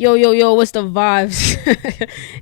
Yo, what's the vibes?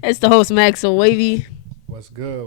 It's the host, MACKSOWAVY. What's good,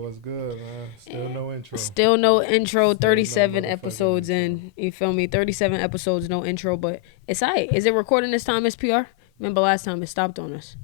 man? Still no intro. Still no intro, Still no 37 motherfucking episodes intro. in. You feel me? 37 episodes, no intro, but it's alright. Is it recording this time, Miss PR? Remember last time it stopped on us.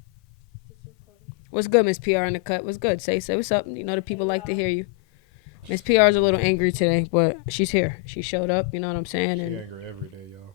What's good, Miss PR in the cut? What's good? Say what's up. You know the people like to hear you. Miss PR is a little angry today, but she's here. She showed up, you know what I'm saying? She And angry every day, y'all.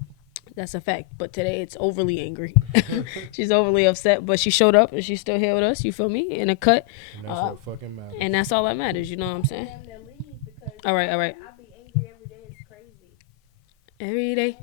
that's a fact. But today it's overly angry. She's overly upset, but she showed up and she's still here with us. You feel me? In a cut. And that's what fucking matters. And that's all that matters. You know what I'm saying? All right. I be angry every day. It's crazy.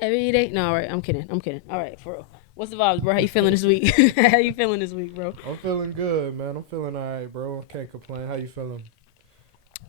Every day. No, all right. I'm kidding. All right, for real. What's the vibes, bro? How you feeling this week? How you feeling this week, bro? I'm feeling good, man. I'm feeling all right, bro. I can't complain. How you feeling?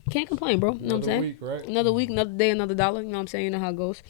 Can't complain, bro. You know what I'm saying? Week, right? Another week, another day, another dollar. You know what I'm saying? You know how it goes.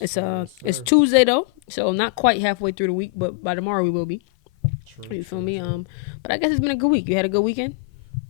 Yes, It's sir. Tuesday though, so not quite halfway through the week, but by tomorrow we will be. True, You feel true, me? true. But I guess it's been a good week. You had a good weekend?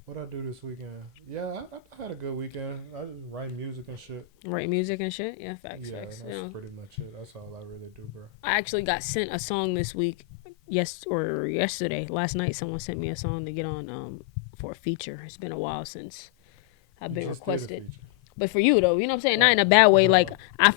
What I do this weekend? Yeah, I had a good weekend. I just write music and shit. Write music and shit. Yeah, facts. Yeah, that's You know. pretty much it. That's all I really do, bro. I actually got sent a song this week. Yesterday. Last night, someone sent me a song to get on for a feature. It's been a while since I've been Just did a requested. feature. But for you though, you know what I'm saying? Not in a bad way. Like I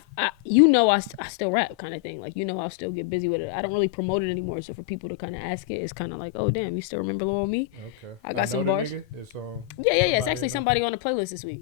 still rap kind of thing. Like I'll still get busy with it. I don't really promote it anymore. So for people to kind of ask it, it's kind of like, oh damn, you still remember little old me? Okay. I got some know the bars. nigga. It's, Yeah. It's actually know. somebody on the playlist this week.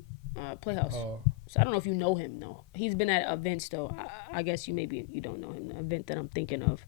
Playhouse. Oh, So I don't know if you know him though. He's been at events though. I guess you don't know him. The event that I'm thinking of,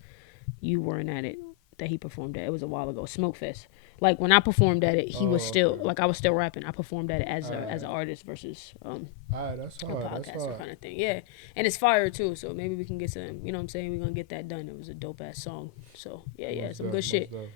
you weren't at it. That he performed at. It was a while ago. Smoke Fest. Like when I performed at it, he was still okay. like I was still rapping. I performed at it as an artist versus alright, that's a hard. That's podcaster hard. kind of thing. Yeah, and it's fire too. So maybe we can get some. You know what I'm saying? We're gonna get that done. It was a dope ass song. So yeah, Most some def, good most shit. def.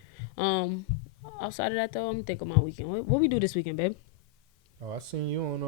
Outside of that though, I'm thinking my weekend. What we do this weekend, babe? Oh, I seen you on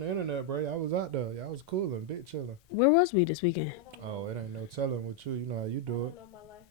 the internet, bro. I was out there. Y'all was coolin', big chillin'. Where was we this weekend? Oh, it ain't no telling with you. You know how you do it.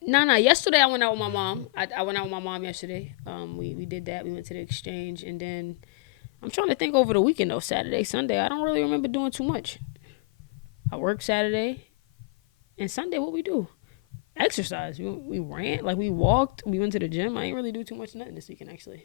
Nah. Yesterday I went out with my mom. I went out with my mom yesterday. We did that. We went to the exchange, and then I'm trying to think over the weekend though. Saturday, Sunday. I don't really remember doing too much. I worked Saturday, and Sunday what we do? Exercise. We ran, like we walked. We went to the gym. I ain't really do too much nothing this weekend actually.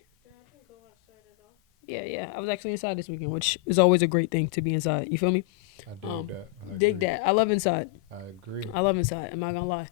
Yeah. I was actually inside this weekend, which is always a great thing to be inside. You feel me? I dig that. I Dig agree. that. I love inside. I agree. I love inside. Am I gonna lie?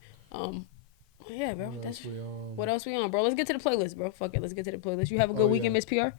Yeah, bro. What That's else we on? what else we on, bro. Let's get to the playlist, bro. Fuck it. Let's get to the playlist. You have a good Oh, weekend, yeah. Miss PR.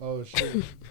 Oh shit.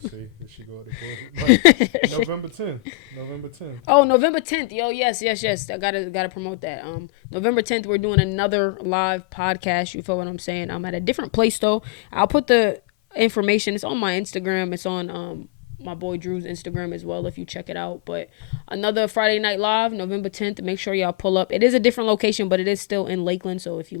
See, here she go with the bullshit. November 10th. Oh, November 10th. Yo, yes. I gotta promote that. November 10th, we're doing another live podcast. You feel what I'm saying? I'm at a different place though. I'll put the information. It's on my Instagram. It's on my boy Drew's Instagram as well if you check it out. But another Friday Night Live, November 10th. Make sure y'all pull up. It is a different location, but it is still in Lakeland. So if you're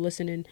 listening,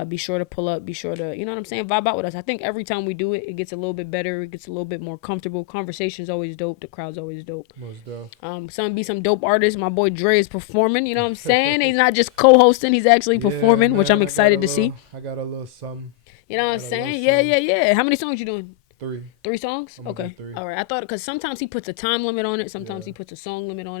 be sure to pull up. Be sure to, you know what I'm saying, vibe out with us. I think every time we do it, it gets a little bit better. It gets a little bit more comfortable. Conversation's always dope. The crowd's always dope. Most def. Some dope artists. My boy Dre is performing. You know what I'm saying? He's not just co-hosting. He's actually performing, Yeah, which man, I'm excited to see. I got a little something. You know what I'm got a saying? little Yeah. How many songs you doing? 3. 3 songs? I'm gonna Okay. do 3. All right. I thought because sometimes he puts a time limit on it. Sometimes Yeah. he puts a song limit on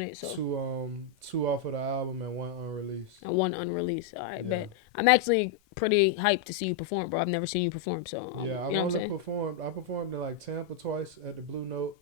it. So 2 off of the album and 1 unreleased. and 1 unreleased. All right, Yeah. bet. I'm actually pretty hyped to see you perform, bro. I've never seen you perform, so Yeah, you know I've what I'm only saying? performed. I performed in like Tampa twice at the Blue Note.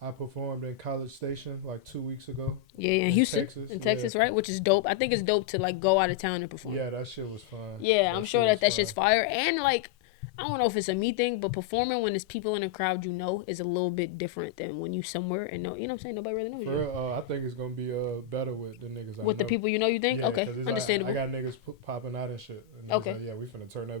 I performed in College Station like 2 weeks ago. Yeah, in Houston, in yeah. Texas, right? Which is dope. I think it's dope to like go out of town and perform. Yeah, that shit was fun. Yeah, I'm sure that was shit's fun. fire. And like, I don't know if it's a me thing, but performing when there's people in a crowd you know is a little bit different than when you somewhere and no, you know what I'm saying? Nobody really knows For you. real, I think it's gonna be better with the niggas. With the people you know, you think? Yeah, Okay, 'cause it's understandable. Like, I got niggas popping out and shit. And Okay. Like, yeah, we finna turn that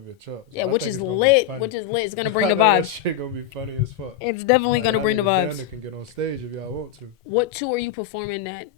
bitch up. So Yeah, I which think is it's gonna be lit. funny. Which is lit. It's gonna bring the That vibes. shit gonna be funny as fuck. It's definitely Like, gonna y'all bring the niggas vibes. down there can get on stage if y'all want to. What two are you performing that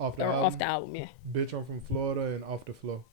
Off the or album. off the album? Yeah, Bitch, I'm from Florida and Off the Floor.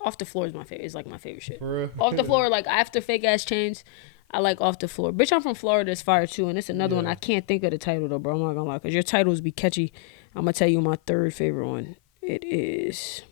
Off the Floor is my favorite. It's like my favorite shit. For real. Off the Floor, like after Fake Ass Chains, I like Off the Floor. Bitch, I'm from Florida is fire too, and it's another one. Yeah. I can't think of the title though, bro. I'm not gonna lie, cause your titles be catchy. I'm gonna tell you my third favorite one. It is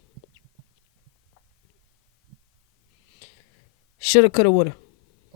Shoulda, Coulda, Woulda.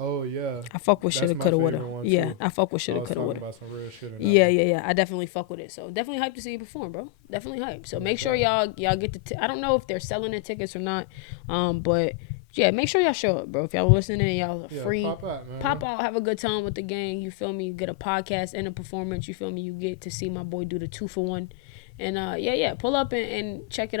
Oh yeah. I fuck with That's shoulda, my coulda, favorite woulda. one, Yeah, too. I fuck with I shoulda, was coulda, talking woulda. about some real shit in that Yeah, one. yeah, yeah. I definitely fuck with it. So definitely hyped to see you perform, bro. Definitely hyped. So make sure y'all get the. I don't know if they're selling the tickets or not. But yeah, make sure y'all show up, bro. If y'all listening and y'all are free, Pop out, man. pop out, have a good time with the gang. You feel me? You get a podcast and a performance. You feel me? You get to see my boy do the 2-for-1. And yeah, pull up and check it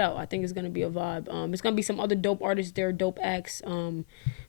out. I think it's gonna be a vibe. It's gonna be some other dope artists there, dope acts.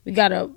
We got a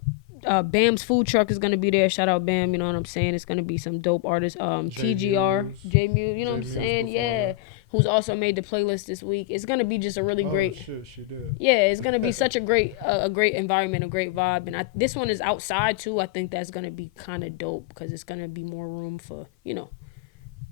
Bam's food truck is gonna be there. Shout out Bam, you know what I'm saying? It's gonna be some dope artists. TGR, J Muse, you know what I'm saying? Yeah, who's also made the playlist this week. It's gonna be just a really great. Shit, she did. Yeah, it's gonna be such a great environment, a great vibe, and this one is outside too. I think that's gonna be kind of dope because it's gonna be more room for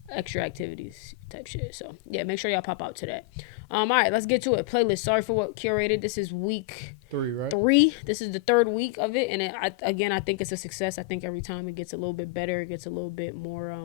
extra activities type shit. So yeah, make sure y'all pop out to that. All right, let's get to it. Playlist. Sorry for what curated. This is week 3, right? 3. This is the 3rd week of it, and I think it's a success. I think every time it gets a little bit better, it gets a little bit more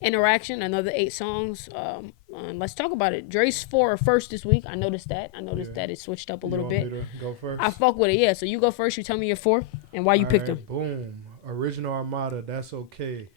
interaction. Another 8 songs. And let's talk about it. Dre's 4 are first this week. I noticed that. That it switched up a little bit. Me to go first? I fuck with it. Yeah. So you go first. You tell me your 4 and why you picked them. Boom. Original Armada. That's okay.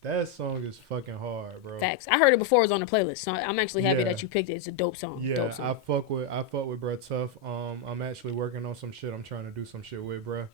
That song is fucking hard, bro. Facts. I heard it before it was on the playlist, so I'm actually happy that you picked it. It's a dope song. Yeah, dope song. I fuck with Bruh Tough. I'm actually working on some shit. I'm trying to do some shit with Bruh.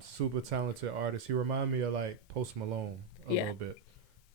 Super talented artist. He remind me of like Post Malone a little bit.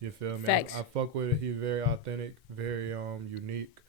You feel me? Facts. I fuck with it. He very authentic, very unique,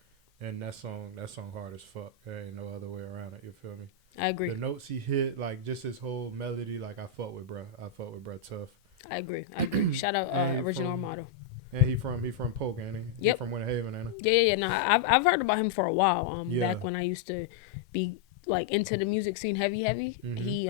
and that song hard as fuck. There ain't no other way around it. You feel me? I agree. The notes he hit, like just his whole melody, like I fuck with Bruh. I fuck with Bruh Tough. I agree. Shout out Original Armada. And he from Polk, ain't he? Yep. He from Winter Haven, ain't he? Yeah. No, I've heard about him for a while. Back when I used to be like into the music scene heavy. Mm-hmm. He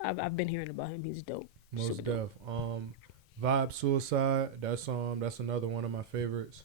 I've been hearing about him. He's dope. Most def. Vibe Suicide. That's another one of my favorites.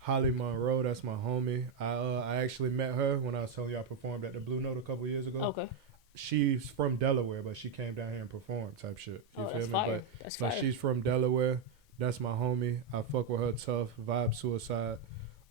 HOLLYE MONRO. That's my homie. I actually met her when I was telling you I performed at the Blue Note a couple years ago. Okay. She's from Delaware, but she came down here and performed type shit. You feel that's me? fire. That's fire. But she's from Delaware. That's my homie. I fuck with her tough. Vibe Suicide.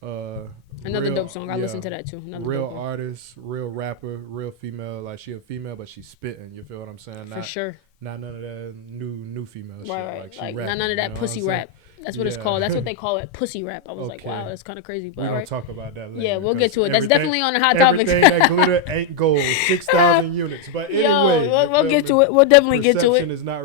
Another dope song. I listened to that too. Another real artist, real rapper, real female. Like she a female, but she's spitting. You feel what I'm saying? For sure. Not none of that new female shit. Right. Like not none of that pussy rap. That's what it's called. That's what they call it, pussy rap. I was like, wow, that's kind of crazy. But we're gonna talk about that later. Yeah, we'll get to it. That's definitely on the hot topics. Everything that glitter ain't gold. 6,000 units. But anyway, we'll get to it. We'll definitely get to it. Perception is not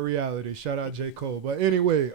reality. Shout out J. Cole. But anyway,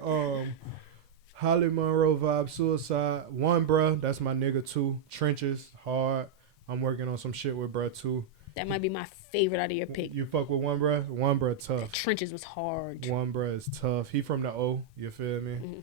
HOLLYE MONRO, Vibe Suicide. One, bruh. That's my nigga too. Trenches, hard. I'm working on some shit with bruh too. That might be my favorite out of your pick. You fuck with One, bruh? One, bruh, tough. The Trenches was hard. One, bruh is tough. He from the O. You feel me? Mm-hmm.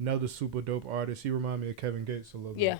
Another super dope artist. He remind me of Kevin Gates a little bit. Yeah.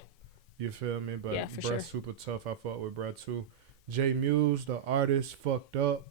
You feel me? But for bruh sure. super tough. I fuck with bruh too. J Muse, the artist, fucked up.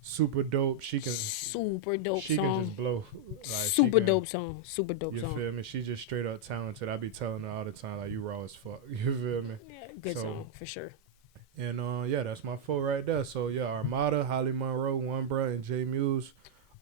Super dope. Super dope she song. Can just blow. Like, super dope song. You feel me? She just straight up talented. I be telling her all the time, like, you raw as fuck. You feel me? Yeah, good song for sure. And yeah, that's my 4 right there. So yeah, Armada, HOLLYE MONRO, One Bruh, and J Muse,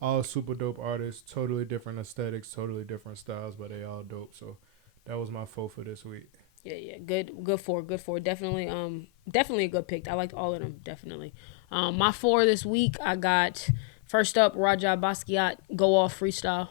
all super dope artists, totally different aesthetics, totally different styles, but they all dope. So that was my 4 for this week. Yeah, good 4. Definitely a good pick. I liked all of them, definitely. My 4 this week, I got first up Raja Basquiat, Go Off Freestyle.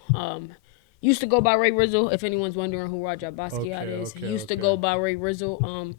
Used to go by Ray Rizzle, if anyone's wondering who Raja Basquiat is. Used to go by Ray Rizzle.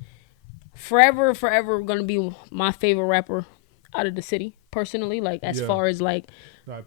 Forever gonna be my favorite rapper out of the city, personally. Like as far as like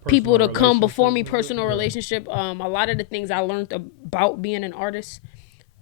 people to come before me, personal relationship. A lot of the things I learned about being an artist,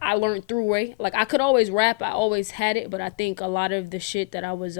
I learned through Ray. Like I could always rap, I always had it, but I think a lot of the shit that I was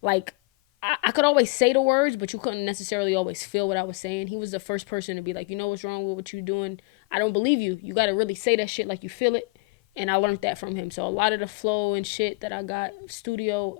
like I could always say the words, but you couldn't necessarily always feel what I was saying. He was the first person to be like, you know what's wrong with what you doing? I don't believe you. You got to really say that shit like you feel it. And I learned that from him. So a lot of the flow and shit that I got, studio,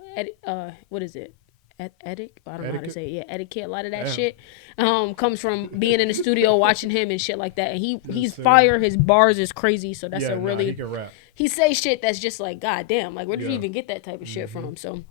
what is it? Etiquette? I don't know how to say it. Yeah, etiquette. A lot of that shit comes from being in the studio, watching him and shit like that. And he's fire. His bars is crazy. So that's he can rap. He say shit that's just like, God damn, like where did you even get that type of shit from? So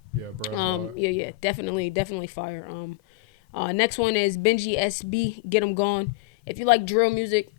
definitely fire. Next one is BENJISB, Get 'Em Gone. If you like drill music,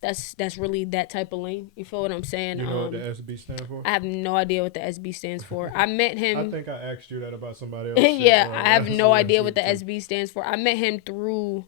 That's really that type of lane. You feel what I'm saying? You know what the SB stand for? I have no idea what the SB stands for. I met him. I think I asked you that about somebody else. Yeah, I have no idea what the SB stands for. I met him through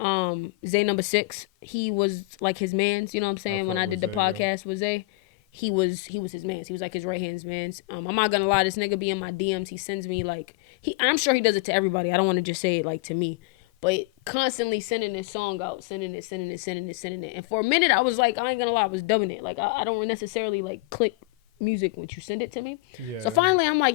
Zay number 6. He was like his man's, you know what I'm saying? When I did the podcast with Zay, he was his man's. He was like his right hand's man's. I'm not gonna lie, this nigga be in my DMs. He sends me like I'm sure he does it to everybody. I don't want to just say it like to me. But constantly sending this song out, sending it. And for a minute, I was like, I ain't gonna lie, I was dubbing it. Like, I don't necessarily, like, click music when you send it to me. Yeah. So finally, I'm like,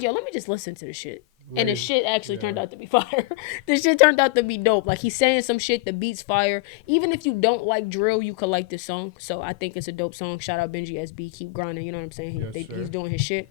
yo, let me just listen to the shit. And the shit actually turned out to be fire. The shit turned out to be dope. Like, he's saying some shit, the beat's fire. Even if you don't like drill, you could like this song. So I think it's a dope song. Shout out BENJISB. Keep grinding, you know what I'm saying? He's doing his shit.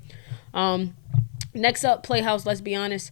Next up, Playhouse, Let's Be Honest.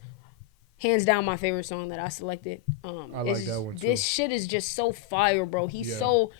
Hands down, my favorite song that I selected. I like that one too. This shit is just so fire, bro. He's so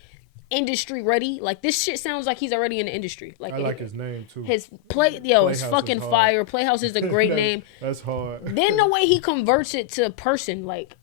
industry ready. Like, this shit sounds like he's already in the industry. Like, I like his name too. His it's fucking fire. Playhouse is a great name. That's hard. Then the way he converts it to person, like,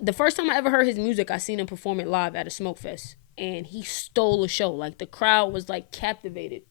the first time I ever heard his music, I seen him perform it live at a Smoke Fest, and he stole the show. Like, the crowd was like captivated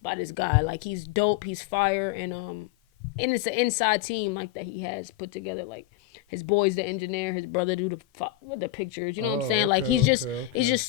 by this guy. Like, he's dope. He's fire, and it's an inside team like that he has put together. Like, his boy's the engineer, his brother do the pictures. You know what I'm saying? Like, he's just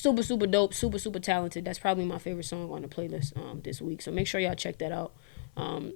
super, super dope, super, super talented. That's probably my favorite song on the playlist this week. So make sure y'all check that out. And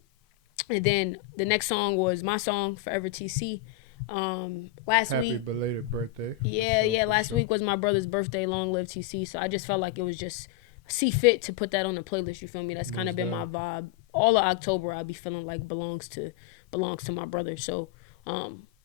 then the next song was my song, Forever TC. Happy belated birthday. Yeah. Last week was my brother's birthday. Long live TC. So I just felt like it was just see fit to put that on the playlist. You feel me? That's kind of been my vibe. All of October, I'll be feeling like belongs to my brother. So,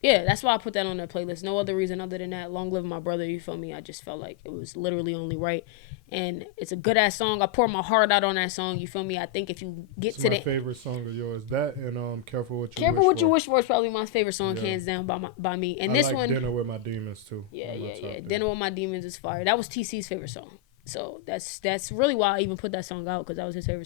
yeah, that's why I put that on the playlist. No other reason other than that. Long live my brother, you feel me? I just felt like it was literally only right. And it's a good-ass song. I pour my heart out on that song, you feel me? I think if you get to my favorite song of yours. That and Careful What You Wish For. Careful What You Wish For is probably my favorite song, hands down, by me. And this one... Dinner With My Demons, too. Yeah. Dinner With My Demons is fire. That was TC's favorite song. So that's really why I even put that song out, because that was his favorite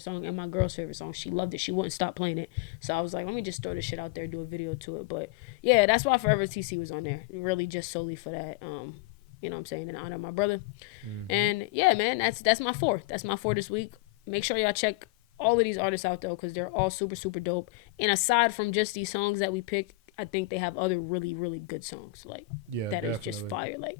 song and my girl's favorite song. She loved it. She wouldn't stop playing it. So I was like, let me just throw this shit out there, do a video to it. But yeah, that's why Forever TC was on there. Really just solely for that. You know what I'm saying? In honor of my brother. Mm-hmm. And yeah, man, that's my 4. That's my 4 this week. Make sure y'all check all of these artists out though, because they're all super, super dope. And aside from just these songs that we picked, I think they have other really, really good songs. Like, that is just fire. Like,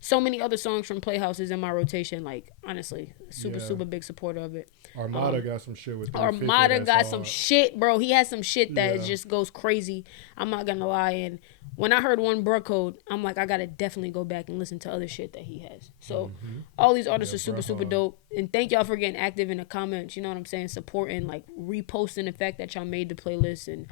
so many other songs from Playhouse is in my rotation. Like, honestly, super big supporter of it. Armada got some shit with Armada got some shit, bro. He has some shit that just goes crazy. I'm not gonna lie. And when I heard One Bruh Code, I'm like, I gotta definitely go back and listen to other shit that he has. So all these artists are super, super dope. And thank y'all for getting active in the comments. You know what I'm saying? Supporting, like, reposting the fact that y'all made the playlist and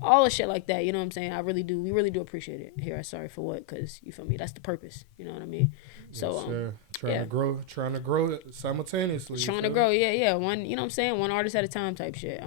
all the shit like that. You know what I'm saying? We really do appreciate it here at Sorry For What, because you feel me, that's the purpose, you know what I mean? So trying to grow simultaneously, trying to grow. One, you know what I'm saying, one artist at a time type shit.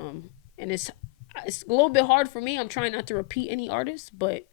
And it's a little bit hard for me. I'm trying not to repeat any artists, but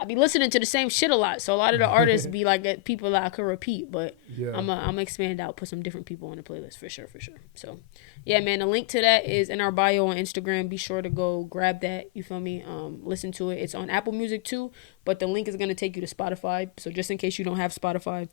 I be listening to the same shit a lot, so a lot of the artists be like people that I could repeat, but I'm gonna expand out, put some different people on the playlist for sure. So yeah, man, the link to that is in our bio on Instagram. Be sure to go grab that, you feel me? Listen to it. It's on Apple Music too, but the link is gonna take you to Spotify. So just in case you don't have Spotify,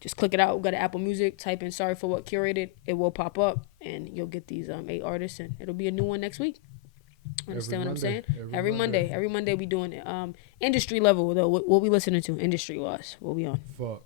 just click it out, go to Apple Music, type in Sorry For What Curated, it will pop up, and you'll get these 8 artists, and it'll be a new one next week. Understand what I'm saying? Every Monday we doing it. Industry level though, what we listening to industry wise? What we on? Fuck.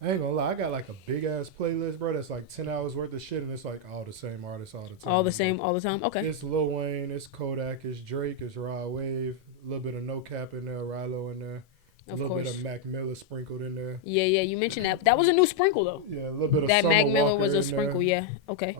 I ain't gonna lie, I got like a big ass playlist, bro. That's like 10 hours worth of shit, and it's like all the same artists all the time. All the same, all the time. Okay. It's Lil Wayne, it's Kodak, it's Drake, it's Rod Wave, a little bit of No Cap in there, Rilo in there. A little bit of Mac Miller sprinkled in there. Yeah, you mentioned that. That was a new sprinkle though. Yeah, a little bit of that Summer Mac Miller Walker was a sprinkle. There. Yeah, okay.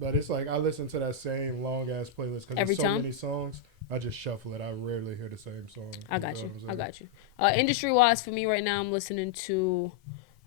But it's like I listen to that same long ass playlist because there's so many songs. I just shuffle it. I rarely hear the same song. I got you. Industry wise, for me right now, I'm listening to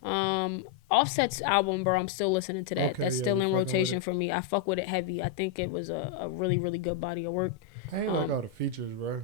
Offset's album, bro. I'm still listening to that. Okay, that's still in rotation for me. I fuck with it heavy. I think it was a really, really good body of work. I ain't like all the features, bro.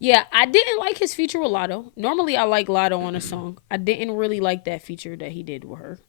Yeah, I didn't like his feature with Lotto. Normally, I like Lotto on a song. I didn't really like that feature that he did with her.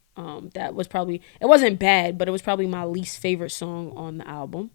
That was probably, it wasn't bad, but it was probably my least favorite song on the album.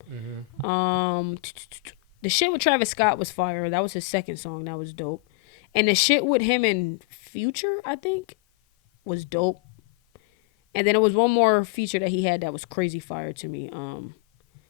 The shit with Travis Scott was fire. That was his second song. That was dope. And the shit with him and Future, I think, was dope. And then there was one more feature that he had that was crazy fire to me.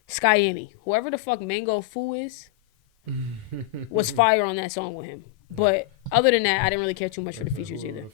Sky Annie, whoever the fuck Mango Fu is, was fire on that song with him. But other than that, I didn't really care too much for the features either.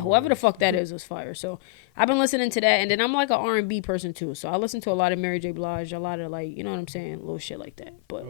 Whoever the fuck that is was fire. So I've been listening to that, and then I'm like an R&B person too. So I listen to a lot of Mary J. Blige, a lot of like, you know what I'm saying, little shit like that. But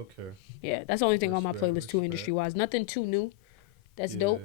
yeah, that's the only thing on my playlist too, industry wise. Nothing too new. That's dope.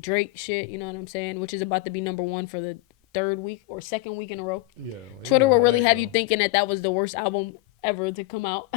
Drake shit, you know what I'm saying, which is about to be number 1 for the 3rd week or 2nd week in a row. Yeah. Twitter will really have you thinking that was the worst album ever to come out,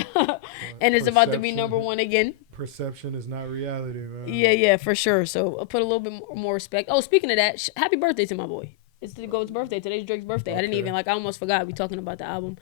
and it's about to be number 1 again. Perception is not reality, man. Yeah, for sure. So I'll put a little bit more respect. Oh, speaking of that, happy birthday to my boy. It's the GOAT's birthday. Today's Drake's birthday. I didn't even I almost forgot. We talking about the album.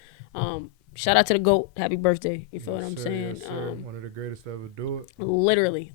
Shout out to the GOAT. Happy birthday. You feel what I'm saying? Yes, one of the greatest to ever do it. Literally.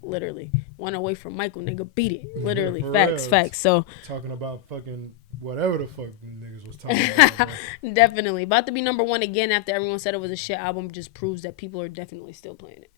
1 away from Michael, nigga. Beat it. Literally. Facts. So talking about fucking whatever the fuck niggas was talking about. Definitely. About to be number 1 again after everyone said it was a shit album, just proves that people are definitely still playing it.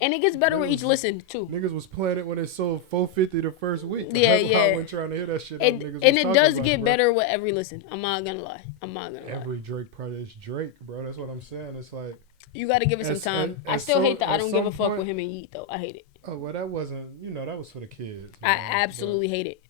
And it gets better with each listen too. Niggas was playing it when it sold $450 the first week. Yeah. I went trying to hear that shit. And it does get better with every listen. I'm not gonna lie. Every Drake project is Drake, bro. That's what I'm saying. It's like you got to give it some time. I still hate that I don't give a fuck with him and Yeet though. I hate it. Oh well, that wasn't. That was for the kids. I absolutely hate it.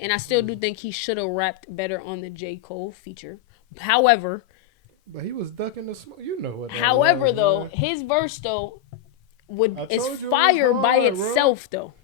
And I still do think he should have rapped better on the J. Cole feature. However, but he was ducking the smoke. You know what? However, though, man. His verse though. It's fire by itself, though.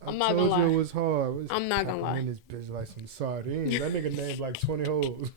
I'm not gonna lie. It was hard. I'm not gonna lie. This bitch like some sardines. That nigga named like 20 hoes.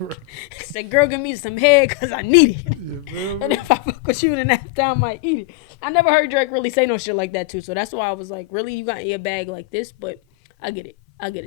He said, "Girl, give me some head because I need it. And if I fuck with you, then that time I might eat it." I never heard Drake really say no shit like that too. So that's why I was like, "Really, you got in your bag like this?" But I get it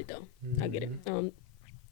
though. I get it.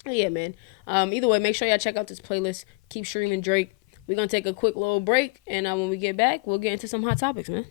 Yeah, man. Either way, make sure y'all check out this playlist. Keep streaming Drake. We're going to take a quick little break, and when we get back, we'll get into some hot topics, man.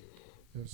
Yes,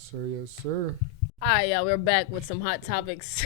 sir. All right, y'all, we're back with some hot topics.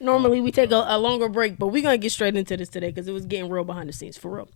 Normally, we take a longer break, but we're going to get straight into this today because it was getting real behind the scenes, for real.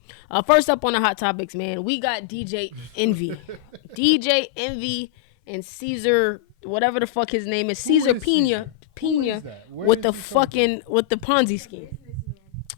First up on the hot topics, man, we got DJ Envy. DJ Envy and Caesar, whatever the fuck his name is, Caesar Pina with the Ponzi scheme.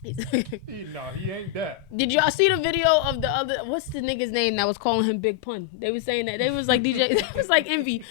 No, he ain't that. Did y'all see the video of the other? What's the nigga's name that was calling him Big Pun? They was saying that they was like DJ. It was like Envy.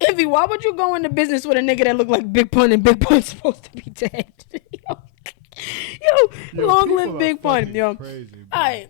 Why would you go into business with a nigga that looked like Big Pun and Big Pun's supposed to be dead? yo, long live Big Pun, yo. Crazy, all right.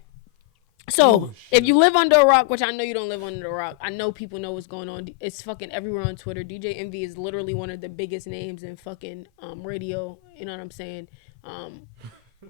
So if you live under a rock, which I know you don't live under a rock, I know people know what's going on. It's fucking everywhere on Twitter. DJ Envy is literally one of the biggest names in fucking radio. You know what I'm saying?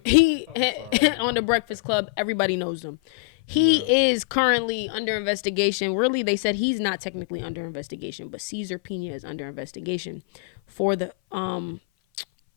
He on the Breakfast Club, everybody knows him. He is currently under investigation. Really, they said he's not technically under investigation, but Caesar Pina is under investigation for the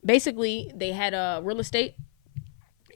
basically they had a real estate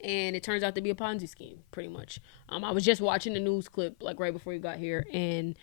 and it turns out to be a Ponzi scheme, pretty much. I was just watching the news clip like right before you got here, and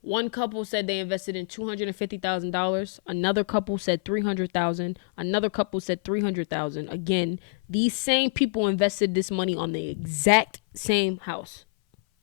one couple said they invested in $250,000. Another couple said $300,000. Another couple said $300,000. Again, these same people invested this money on the exact same house.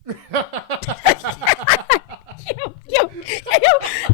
yo, that's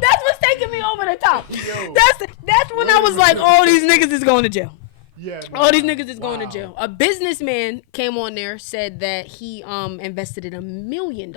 what's taking me over the top. That's when I was like, oh, these niggas is going to jail. Yeah, all these niggas is going to jail. A businessman came on there, said that he invested in $1 million.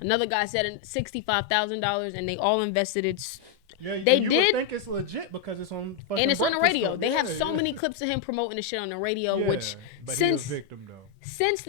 Another guy said $65,000, and they all invested it. Yeah, they you did would think it's legit because it's on fucking and it's on the radio. Club. They have so many clips of him promoting the shit on the radio. Which but since he a victim though. Since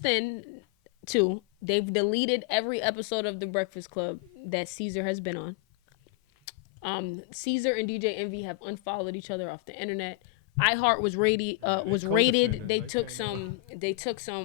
then, too, they've deleted every episode of The Breakfast Club that Caesar has been on. Caesar and DJ Envy have unfollowed each other off the internet. iHeart was rated. They took some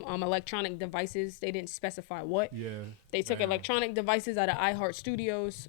electronic devices. They didn't specify what. Yeah. They took electronic devices out of iHeart Studios.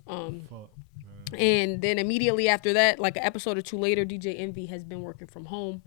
And then immediately after that, like an episode or two later, DJ Envy has been working from home.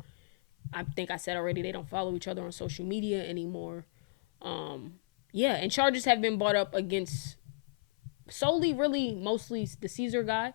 I think I said already they don't follow each other on social media anymore. And charges have been brought up against solely really mostly the Caesar guy,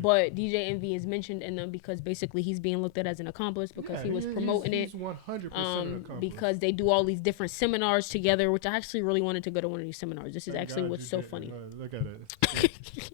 but DJ Envy is mentioned in them because basically he's being looked at as an accomplice because he was promoting he's 100% an accomplice. because they do all these different seminars together, which I actually really wanted to go to one of these seminars. This is Thank actually God what's you so didn't. funny. Look at it.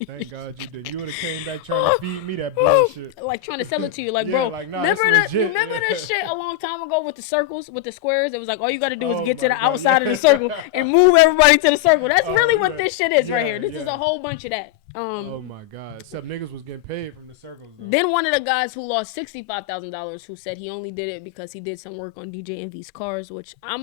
Thank God you did. You would have came back trying to feed me that bullshit. Like trying to sell it to you, like, Yeah, bro. like, nah, remember it's that? legit. Remember this shit a long time ago with the circles, with the squares? It was like all you got to do is Oh get to my the God, outside yeah. of the circle and move everybody to the circle. That's really what yeah. this shit is right Yeah, here. This is yeah. a whole bunch of that. Oh my God! Except niggas was getting paid from the circles. Though. Then one of the guys who lost $65,000, who said he only did it because he did some work on DJ Envy's cars, which I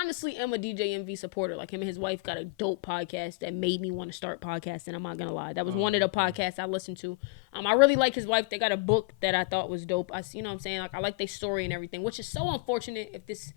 honestly am a DJ Envy supporter. Like him and his wife got a dope podcast that made me want to start podcasting. I'm not gonna lie, that was one of the podcasts I listened to. I really like his wife. They got a book that I thought was dope. You know what I'm saying? Like I like their story and everything, which is so unfortunate if this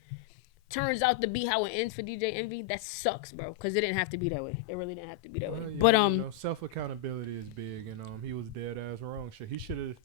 turns out to be how it ends for DJ Envy. That sucks, bro, because it didn't have to be that way. It really didn't have to be that way. Yeah, But you know, self accountability is big, and he was dead ass wrong. Shit, he should have.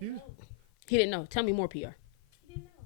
he didn't know. Tell me more, PR. He didn't know.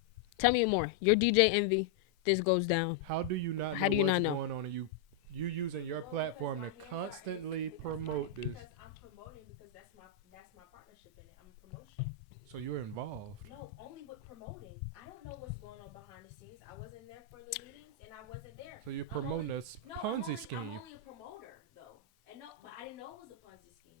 Tell me more. You're DJ Envy. This goes down. How do you not? How do you what's not know? Going on, and you using your platform to constantly promote this? Because I'm promoting because that's my partnership in it. I'm a promotion. So you're involved. No, only with promoting. I don't know what's going on behind the scenes. I wasn't there for the meetings and I wasn't there. So you're promoting a Ponzi scheme. I'm only a promoter though, and no, but I didn't know it was a Ponzi scheme.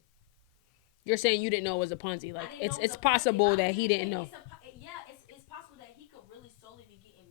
You're saying you didn't know it was a Ponzi. Like I didn't know it was it's a Ponzi. possible that he didn't know. It's possible that he could really solely be getting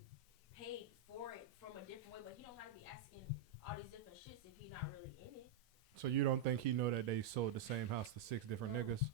paid for it from a different way, but he don't got to be asking all these different shits if he's not really in it. So you don't think he know that they sold the same house to 6 different niggas?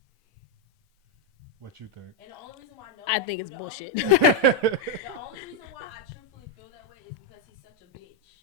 What you think? And the only reason why I know I think it's bullshit. The only reason why I truthfully feel that way is because he's such a bitch.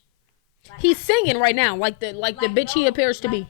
Like, He's singing right now, like the bitch he appears to be.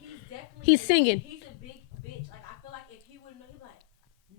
He's singing. He's a big bitch. Like I feel like if he would know, he'd be like,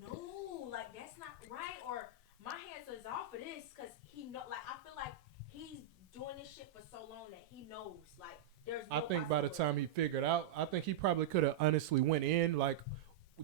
no, like that's not right, or my hands is off of this, because he know. Like I feel like he's doing this shit for so long that he knows. Like there's. No I think by the time he figured out, I think he probably could have honestly went in like.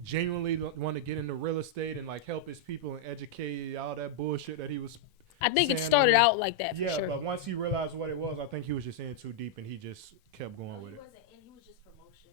Genuinely want to get into real estate and like help his people and educate all that bullshit that he was. I think it started out like that for sure. But once he realized what it was, I think he was just in too deep and he just kept going with it. He wasn't in. He was just promotion.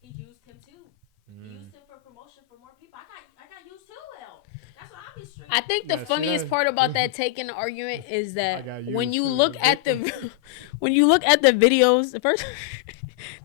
He used him too. He used him for promotion for more people. I got used too well. That's what I'm just. I think the funniest part about that taking the argument is that when you look at the videos, the first.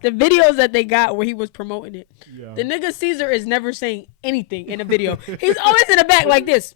The videos that they got where he was promoting it, the nigga Caesar is never saying anything in the video. He's always in the back like this.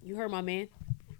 You heard my man.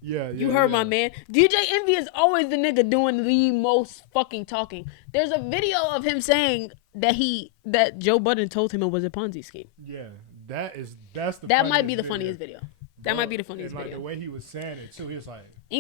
You heard my man. DJ Envy is always the nigga doing the most fucking talking. There's a video of him saying that Joe Budden told him it was a Ponzi scheme. Yeah, that's the. That might be the funniest video. That might be the funniest and like video. The way he was saying it too, he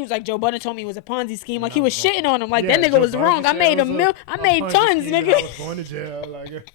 was like Joe Budden told me it was a Ponzi scheme. Like he was shitting on him. Like that nigga Joe was Budden wrong. I made I made tons, nigga. I was going to jail. Like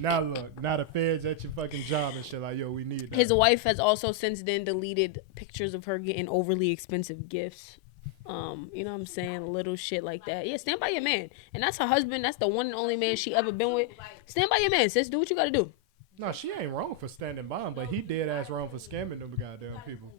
now the feds at your fucking job and shit. Like yo, we need that. His wife has also since then deleted pictures of her getting overly expensive gifts. You know what I'm saying? Little shit like that. Yeah, stand by your man. And that's her husband. That's the one and only man she ever been with. Stand by your man, sis. Do what you gotta do. No, she ain't wrong for standing by him, but he dead ass wrong for scamming them goddamn people.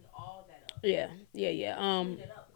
Yeah.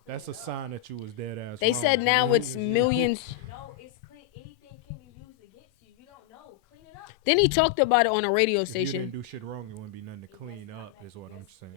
That's a sign that you was dead ass. They wrong. said now it's millions. No, it's clean. Anything can be used against you. You don't know. Clean it up. Then he talked about it on a radio If you station. didn't do shit wrong, it wouldn't be nothing to clean up, is what I'm saying.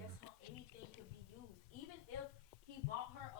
Anything could be used. Even if he bought her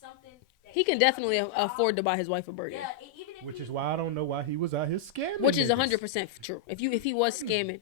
something. He can definitely afford to buy his wife a burger. Yeah, even if Which is why I don't know why he was out here scamming. Which is niggas. 100% true. If he was scamming.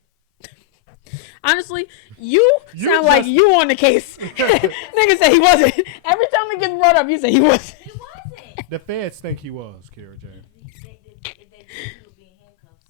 Honestly, you sound like you on the case. Nigga said he wasn't. Every time it gets brought up, you say he wasn't. He wasn't. The feds think he was, Kara Jane. He would be in handcuffs.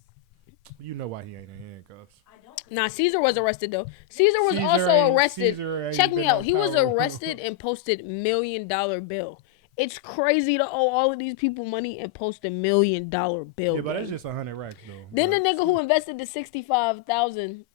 You know why he ain't in handcuffs. I don't. Nah, Caesar was arrested though. Caesar was also arrested. Check me out. He was arrested and posted $1 million bill. It's crazy to owe all of these people money and post $1 million bill. Yeah, but that's just 100 racks though. Then the nigga who invested the 65,000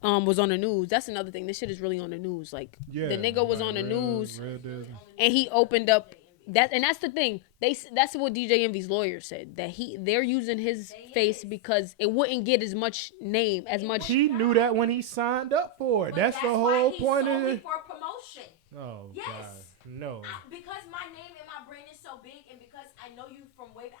was on the news. That's another thing. This shit is really on the news. Like the nigga was on the news and he opened up that, and that's the thing. That's what DJ Envy's lawyer said, that they're using his face because it wouldn't get as much name as much. He knew that when he signed up for it. That's the whole point of it. For promotion. Oh yes. God, no. Because my name and my brand is so big, and because I know you from way back,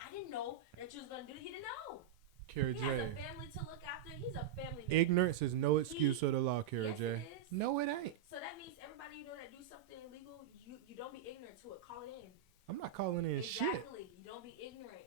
I didn't know that you was gonna do it. He didn't know. Kara He J. has a family to look after. He's a family man. Ignorance is no excuse of the law, Kara Yes, J. it is. No, it ain't. So that means everybody you know that do something illegal, you don't be ignorant to it. Call it in. I'm not calling in shit. Exactly. You don't be ignorant.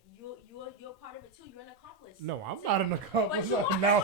You're part of it too. You're an accomplice. No, I'm not an accomplice. But you are. No,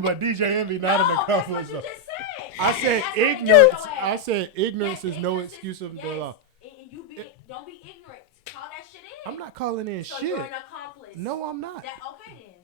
but DJ Envy not an accomplice. That's what you just said. I said That's what ignorance. you I said ignorance Yes, is no ignorance excuse of the yes. law. And you don't be ignorant. Call that shit in. I'm not calling in so shit. you're an accomplice. No, I'm not. Okay then.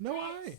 No, Next. I ain't.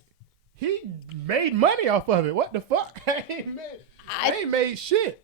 He made money off of it. What the fuck? I ain't made shit.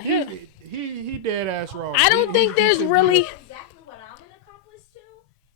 He dead ass wrong. I don't think there's really. Exactly what I'm an accomplice to,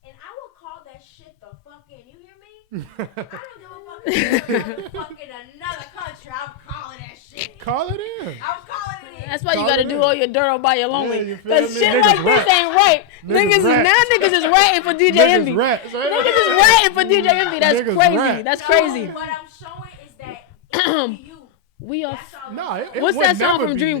and I will call that shit the fucking. You hear me? I don't give a fuck if you're another country. I'm calling that shit. Call it in. I'm calling it in. That's why you Call gotta it do in. all your dirt all by your lonely. Yeah, you feel Cause me? shit Niggas like rat. this ain't right. Niggas rat. Niggas is ratting for DJ Envy. Rats. Niggas is ratting for DJ Envy. That's Niggas crazy. rat. That's No, crazy. What I'm showing is that it's you. We are. That's all. No, it What's would that song never from be me.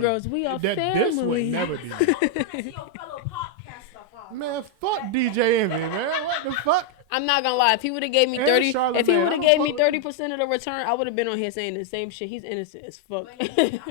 Dreamgirls? We are This would family. never be me. Your fellow podcaster, father. Man, fuck DJ Envy, man. What the fuck? I'm not gonna lie. If he would have gave me And 30, if he Charlamagne, would have I gave don't me fuck 30% of the return, I would have been on here saying the same shit. He's innocent as fuck,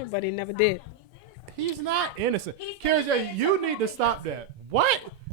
but he never did. He's not innocent. He's Kara J, innocent. you need to stop that. What?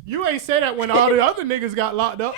You ain't say that when all the other niggas got locked up.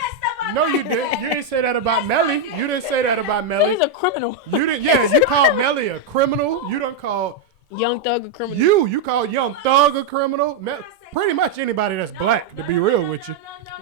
No, you didn't. You didn't say that about Melly. You didn't say that about Melly. He's a criminal. You didn't. Yeah, you called Melly a criminal. You done called Young Thug a criminal. you called Young Thug a criminal. Pretty much anybody that's black, to be real with you.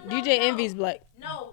DJ Envy's black. No.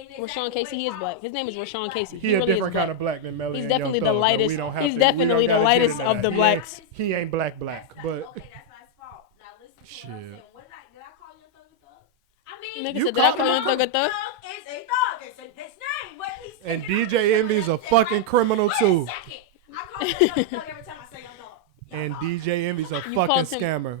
Rashawn Casey, he is black. His name is Rashawn Casey. He a really different is kind of black than Melly. He's and definitely Young the Thug, but lightest. we don't have He's to- definitely we don't the gotta get lightest into of that. the blacks. He ain't black, but Okay, that's not his fault. Now listen to what I'm Shit. saying. What did I call Young Thug a thug? I mean, Nigga You said, did I called call him Young Thug a thug? thug is a thug. It's his name, but he's and taking DJ out Envy's a shit fucking like, criminal wait a too. second. I call him Young Thug every time I say Young Thug. And Young Thug. DJ Envy's a You fucking called him- scammer.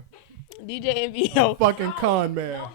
DJ Envy, yo. Fucking con man. No,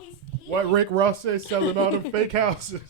What Rick Ross said, selling all them fake houses.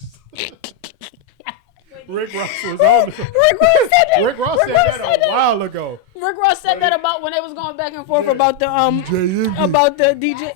Rick Ross was on the Rick Ross said that. Rick Ross said that a while ago. Rick Ross said that about when they was going back and forth Yeah. about the DJ Envy. about the DJ.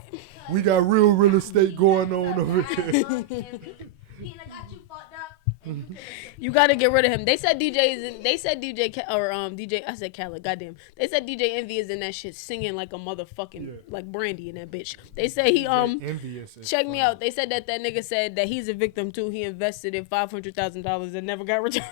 We got real estate going on over here. He done got you fucked up. And you could've You gotta get rid of him. They said They said DJ. I said Khaled. Goddamn. They said DJ Envy is in that shit singing like a motherfucking like Brandy in that bitch. They say he Envious as Check me fuck. out. They said that nigga said that he's a victim too. He invested in $500,000 and never got returned.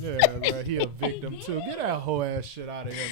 Yeah, right. He a victim too. Get that whole ass shit out of here,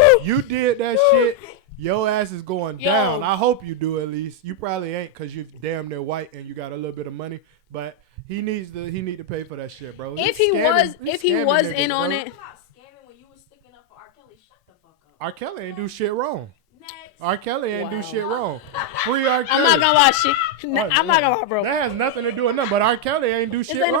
man. You did that shit. Your ass is going down. I hope you do at least. You probably ain't because you damn near white and you got a little bit of money. But he need to pay for that shit, bro. If he was in on it, about scamming when you was sticking up for R. Kelly. Shut the fuck up. R. Kelly ain't do shit wrong. Next. R. Kelly ain't do Wow. shit wrong. Free R. Kelly. I'm not gonna lie, shit. I'm not gonna lie, bro. That has nothing to do with nothing. But R. Kelly ain't do This shit ain't wrong.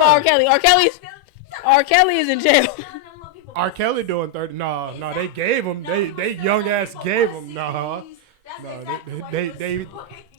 about R. Kelly. R. Kelly is in jail. R. Kelly doing 30. No, they gave him. They young ass gave him. No,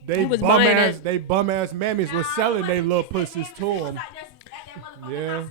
they was bum buying ass. it. They bum ass mammies was selling they little pussies to him. Yeah.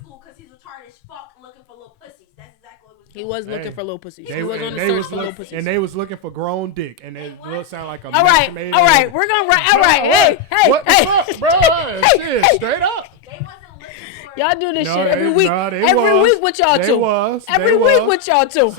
He was looking Hey. for little pussy. They, He was on and the they search was for little look, pussy. and they was looking for grown dick, and it will sound like a All right, match made all in right. heaven. We're gonna. All right. Hey, What the hey, fuck, bro? Shit, straight up. Y'all do this No, shit every they- week. no, they Every was. week with y'all They too. was. Every They week was. with y'all too.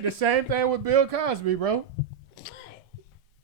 The same thing with Bill Cosby, bro.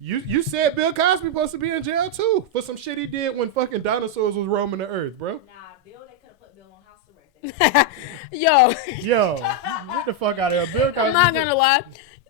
You said Bill Cosby supposed to be in jail too for some shit he did when fucking dinosaurs was roaming the earth, bro. Nah, Bill, they could have put Bill on house arrest. Yo, Yo, get the fuck out of here, Bill Cosby. I'm not gonna lie.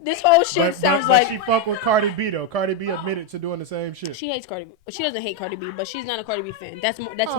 This whole shit sounds but like she fuck with Cardi B though. Cardi B admitted to doing the same shit. she hates Cardi B. She doesn't hate Cardi B, but she's not a Cardi B fan. That's me. Oh. That's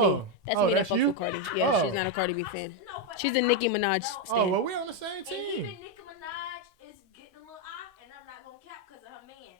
Oh, me that that's fucks you? with Cardi. Yeah, Oh. she's not a Cardi B fan. No, but She's a Nicki Minaj Oh stan. well, we on the same And team. even Nicki Minaj is getting a little off, and I'm not gonna cap because of her man.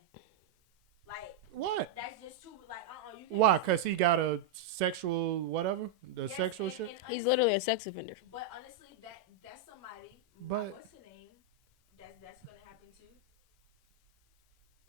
Like, What? that's just too, like, you can Why? Cause he got a sexual whatever, the Yes, sexual and- shit. and He's honestly- literally a sex offender. But honestly, that's somebody. But- What's her name? That's gonna happen too.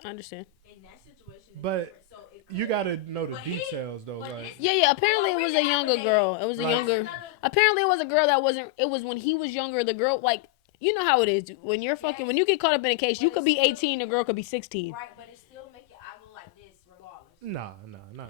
I understand. In that situation. It's But different. So it You could- gotta know the But he- details though. but Like, this- Yeah. Apparently, it was a younger girl. It was a Right. younger. Apparently, it was a girl that wasn't. It was when he was younger. The girl, like, you know how it is when you're fucking. When you get caught up in a case, you could be 18. The girl could be 16. Right, but it still make your eye look like this regardless. Nah.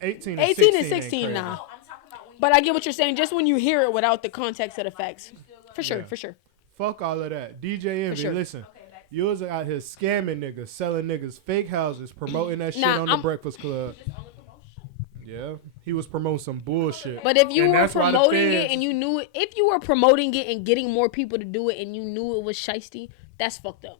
18 and 16, nah. No, I'm talking about when you. But I get what you're saying. Just when you hear it without the context of the facts, for sure, Yeah. for sure. Fuck all of that. DJ Envy, sure. listen. Okay, back to You was out here scamming niggas, selling niggas fake houses, promoting that shit Nah, on the Breakfast Club. just only promotion. Yeah, he was promoting some bullshit. But if you And were that's why the promoting it feds- and you knew it, if you were promoting it and getting more people to do it and you knew it was shiesty, that's fucked up.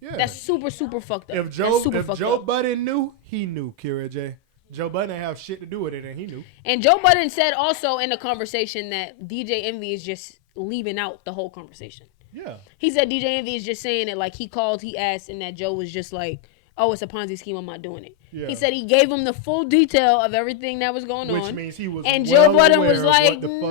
Yeah. That's super fucked up. If That's Joe super fucked up. Budden knew, he knew. Kira J. Joe Budden didn't have shit to do with it, and he knew. And Joe Budden said also in the conversation that DJ Envy is just leaving out the whole conversation. Yeah. He said DJ Envy is just saying it like he called, he asked, and that Joe was just like, oh, it's a Ponzi scheme, I'm not doing it. Yeah. He said he gave him the full detail of everything that was going Which on. means he was And well Joe Budden aware was of like, what the fuck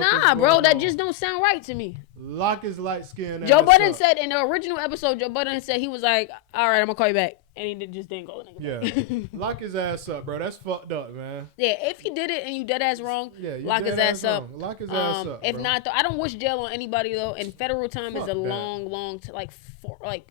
nah, is bro, going that on. just don't sound right to me. Lock his light skin Joe ass Budden up. said in the original episode, Joe Budden said he was like, all right, I'm going to call you back. And he just didn't call the nigga back. Yeah. Lock his ass up, bro. That's fucked up, man. Yeah, if he did it and you dead ass wrong, Yeah, you lock his dead ass up. wrong. Lock his ass up, If bro. not, though, I don't wish jail on anybody though. And federal time is Fuck a that. long,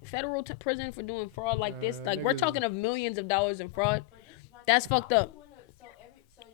federal prison for doing fraud like this. Like we're niggas- talking of millions of dollars in fraud. That's fucked up. So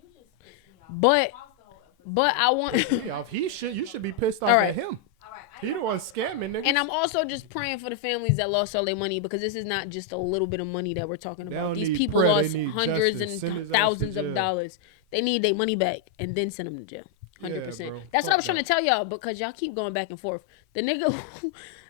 you just pissed me off. But Pause the whole episode. but I want. Yeah, you should be pissed off All right. at him. All right, He the one scamming, nigga. And I'm also just praying for the families that lost all their money because this is not just a little bit of money that we're talking They about. don't These need people prayer, they lost need hundreds justice. Send his and ass to thousands of jail. dollars. They need their money back and then send them to jail. 100%. bro. That's what I Fuck was trying that. to tell y'all because y'all keep going back and forth. The nigga,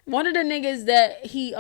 one of the niggas that he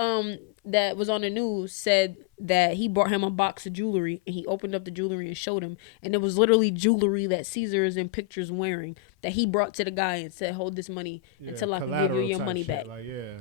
that was on the news said that he brought him a box of jewelry and he opened up the jewelry and showed him, and it was literally jewelry that Caesar is in pictures wearing that he brought to the guy and said, "Hold this money until I can give you collateral your type money shit. back." Like, yeah,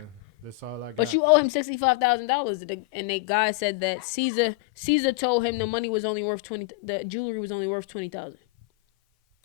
that's all I got. But you owe him $65,000, and the guy said that Caesar told him the money was only worth the jewelry was only worth $20,000.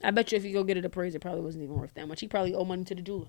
I bet you if you go get it appraised, it probably wasn't even worth that much. He probably owe money to the jeweler.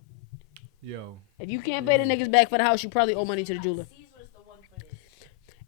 Yo, If you can't pay the niggas back for the house, you probably owe money to the jeweler. Caesar's the one for this.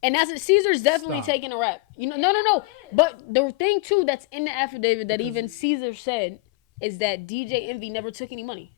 And that's it. Caesar's definitely Stop. taking a rap. You know, no. But the thing too that's in the affidavit that even Caesar said is that DJ Envy never took any money.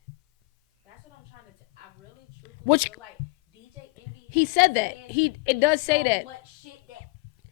That's what I'm trying to. I really truthfully Which- feel like DJ Envy. He said that. It does say that. Much shit that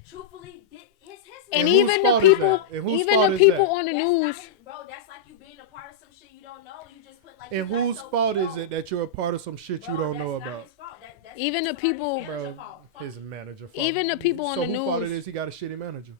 truthfully did his And And even whose the fault is people, that? And whose even fault the is people that? on the news. bro. That's like you being a part of some shit you don't know. You just put like. and you got whose so fault is know. it that you're a part of some shit you Bro, don't know that's not about? his fault. That's Even the somebody's people- manager Bro, fault. Fuck his manager. Fault. Even the people on so the whose fault it news. is he got a shitty manager?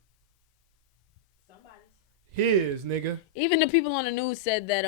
somebody's. His nigga. Even the people on the news said that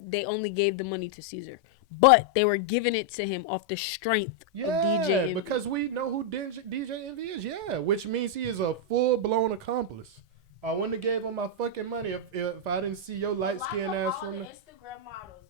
they only gave the money to Caesar, but they were giving it to him off the strength of DJ Envy. because we know who DJ Envy is. Yeah, which means he is a full blown accomplice. I wouldn't have gave him my fucking money if I didn't see your light skinned Lock ass up all from the the. Instagram models.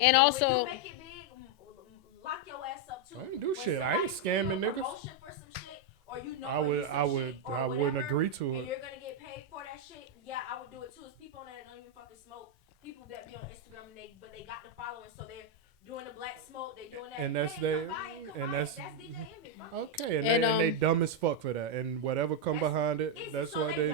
And When also- you make it big, lock your ass up too. I ain't do When shit. I ain't somebody's doing scamming a niggas. promotion for some shit, or you know I where would- you some I would- shit or I wouldn't whatever, agree to and it. you're gonna get paid for that shit. Yeah, I would do it too. It's people that don't even fucking smoke. People that be on Instagram and but they got the followers, so they're doing the black smoke. They're doing that. And that's hey, they- come buy it, come and buy that's- it. That's DJ Envy. Fuck it. Okay, And, and they dumb as fuck for that, and whatever come That's- behind it, It's- that's so what they do.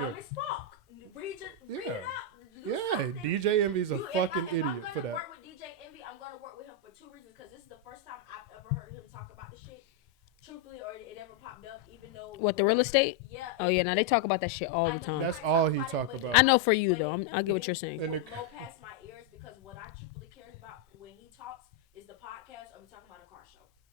dumb as fuck. Read it Yeah. up. Do Yeah, something. DJ Envy's a If fucking I'm idiot gonna for that. work with DJ Envy, I'm gonna work with him for two reasons. Because this is the first time I've ever heard him talk about the shit, truthfully, or it ever popped up. Even though What, the real estate? Yeah. Oh yeah, now they talk about that shit all the I know time. That's I all talk he about it, talk but about. I know for you but though. I get what you're saying. And Go the- past my ears because what I truthfully cares about when he talks is the podcast or we talking about a car show.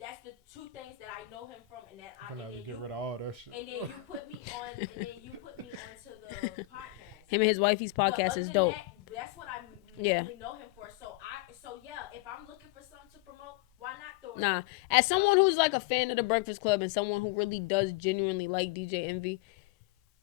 That's the two things that I know him from, and that I I'm and gonna then get you rid of all that shit. and then you put me on and then you put me onto the podcast. Him and his wifey's But podcast other is than dope. that, that's what I Yeah. really know him for. So yeah, if I'm looking for something to promote, why not throw it? Nah, as someone who's like a fan of the Breakfast Club and someone who really does genuinely like DJ Envy,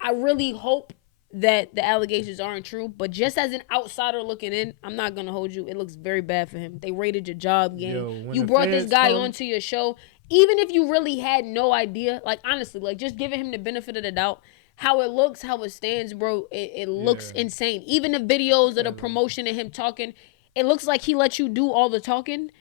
I really hope that the allegations aren't true. But just as an outsider looking in, I'm not gonna hold you. It looks very bad for him. They raided your job game. Yo, when You the brought this feds guy come- onto your show, even if you really had no idea. Like honestly, like just giving him the benefit of the doubt. How it looks, how it stands, bro. It looks Yeah. insane. Even the videos of the promotion of him talking, it looks like he let you do all the talking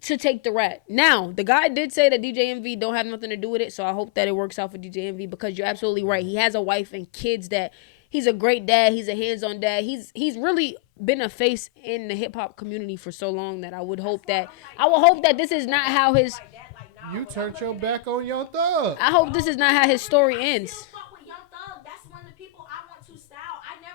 to take the rat. Now, the guy did say that DJ Envy don't have nothing to do with it, so I hope that it works out for DJ Envy because you're absolutely right. He has a wife and kids that he's a great dad. He's a hands-on dad. He's really been a face in the hip hop community for so long that I would hope that this is not how his Like that, like nah. You when turned I'm your looking at- back on your thug. I hope this is not how his story I ends. still fuck with Young Thug. That's one of the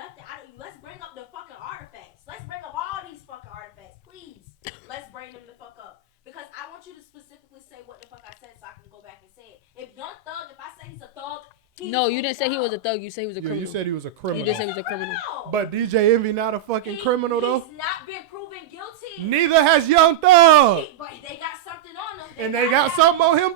nothing. Let's bring up the fucking artifacts. Let's bring up all these fucking artifacts, please. Let's bring them the fuck up. Because I want you to specifically say what the fuck I said so I can go back and say it. If Young Thug, if I say he's a thug, no, you didn't say he was a thug. You said he was a criminal. You said he was a criminal. You did say he was a criminal. But DJ Envy not a fucking criminal though. He's not been proven guilty. Neither has Young Thug. But they got something on him. And they got something on him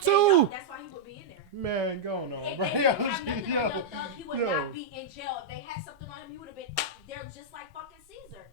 too. That's why he would be in there. Man, go on, If bro. they didn't have nothing on Young Thug, he would not be in jail. If they had something on him, he would have been there just like fucking Caesar.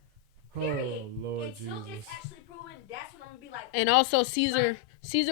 Period. Oh, Lord Until Jesus. it's actually proven, that's when I'm gonna be like. And also Caesar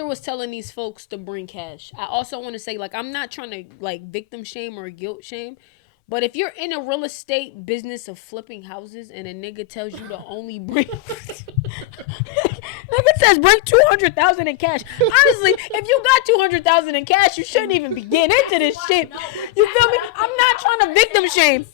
was telling these folks to bring cash. I also want to say, like, I'm not trying to like victim shame or guilt shame, but if you're in a real estate business of flipping houses and a nigga tells you to only bring nigga says bring 200,000 in cash. Honestly, if you got 200,000 in cash, you shouldn't even be getting into this shit. You feel me? I'm not trying to victim shame.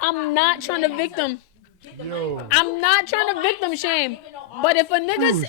I'm not trying to victim. Yo. I'm not trying to victim shame. But if a nigga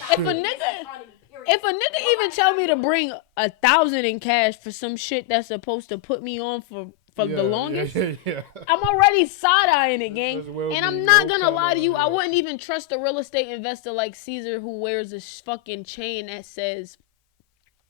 even tell me to bring 1,000 in cash for some shit that's supposed to put me on for the longest, I'm already side-eyeing it, gang. And I'm not gonna lie to you, I wouldn't even trust a real estate investor like Caesar who wears a fucking chain that says,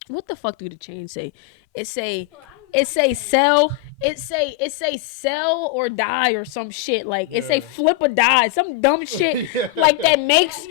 what the fuck do the chain say? It say sell or die or some shit. Like it say flip or die, some dumb shit like that makes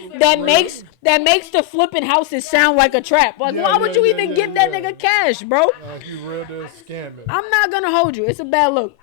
the flipping houses sound like a trap. Like why would you even give that nigga cash, bro? You real to scam it. I'm not gonna hold you. It's a bad look.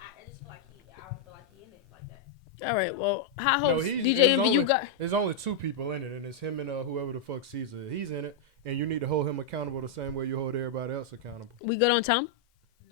All right, well, high hopes. DJ Envy, you got. There's only two people in it, and it's him and whoever the fuck Caesar. He's in it, and you need to hold him accountable the same way you hold everybody else accountable. We good on time?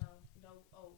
No. Oh.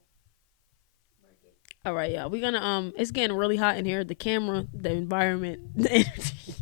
All right, yeah. We're gonna it's getting really hot in here. The camera, the environment, the energy.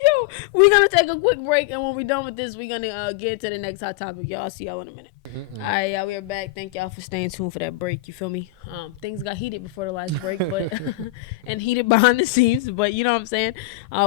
Yo, we're gonna take a quick break, and when we're done with this, we're gonna get into the next hot topic. Y'all, see y'all in a minute. All right, y'all, we are back. Thank y'all for staying tuned for that break. You feel me? Things got heated before the last break, but and heated behind the scenes, but you know what I'm saying?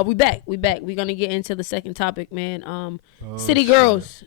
We back. We're gonna get into the second topic, man. City Girls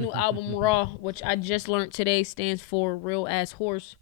new album Raw, which I just learned today stands for Real Ass Horse.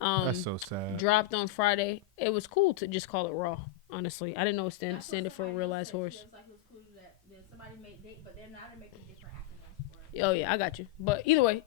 That's so sad. Dropped on Friday. It was cool to just call it Raw. Honestly, I didn't know it stood for Real Ass Horse. Somebody made date, but they're now making different acronyms for it. Oh yeah, I got you. But either way,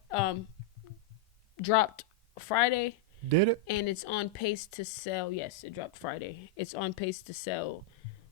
dropped Friday. Did it? And it's on pace to sell. Yes, it dropped Friday. It's on pace to sell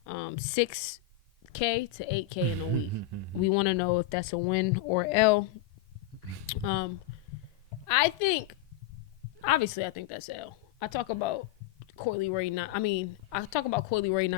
6K to 8K in a week. We want to know if that's a win or L. I think that's L. I talk about Coily Ray not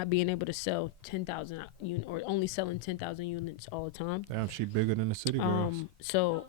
being able to sell 10,000 units or only selling 10,000 units all the time. Damn, she bigger than the City Girls. So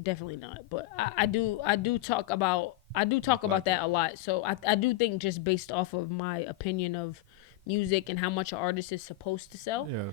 definitely not. But I do talk about that a lot. So I do think just based off of my opinion of music and how much an artist is supposed to sell. Yeah.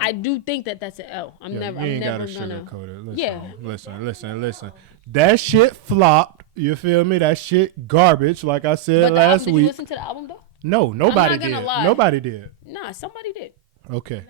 I do think that's an L. I'm never gonna. Listen, yeah. Listen. That shit flopped. You feel me? That shit garbage. Like I said last week. Did you listen to the album though? No, nobody did. Lie. Nobody did. Nah, somebody did. Okay.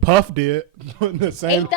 Puff did. the same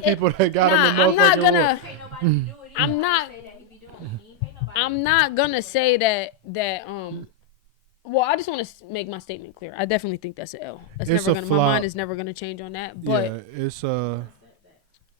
people that got him the motherfucking I'm not gonna say that well, I just want to make my statement clear. I definitely think that's an L. My mind is never gonna change on that. But yeah, it's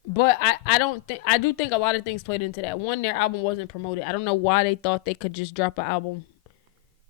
But I do think a lot of things played into that. One, their album wasn't promoted. I don't know why they thought they could just drop an album.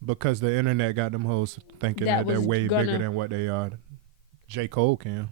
Because the internet got them hoes thinking that they're way bigger than what they are. J. Cole can,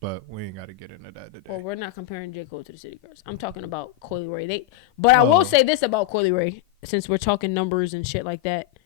but we ain't got to get into that today. Well, we're not comparing J. Cole to the City Girls. I'm talking about Coily Ray. I will say this about Coily Ray, since we're talking numbers and shit like that.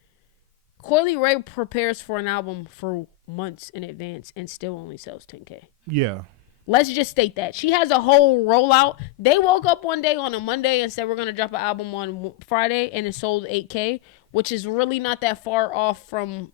Coily Ray prepares for an album for months in advance and still only sells 10K. Yeah. Let's just state that. She has a whole rollout. They woke up one day on a Monday and said, we're going to drop an album on Friday, and it sold 8K, which is really not that far off from,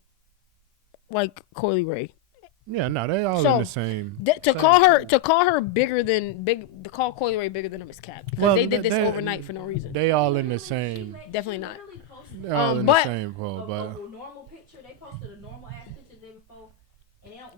like, Coily Ray. Yeah, no, they all in the same. To call Coily Ray bigger than them is cap. Because they did this overnight for no reason. They all in the same. Definitely not. They're all in the same pole, but. Normal picture, they posted a normal ass picture the day before,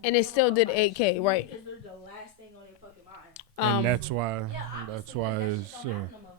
and it still did 8K, right? Because they're the last thing on their fucking mind. And that's why it's.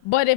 But you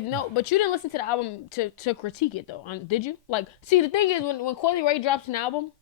didn't listen to the album to critique it though. Did you? Like, see, the thing is when Coily Ray drops an album,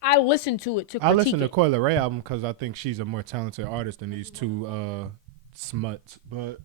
I listen to it to critique it. I listen to Coily Ray album because I think she's a more talented artist than these two smuts. But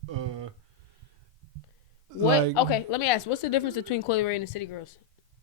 okay, let me ask, what's the difference between Coily Ray and the City Girls?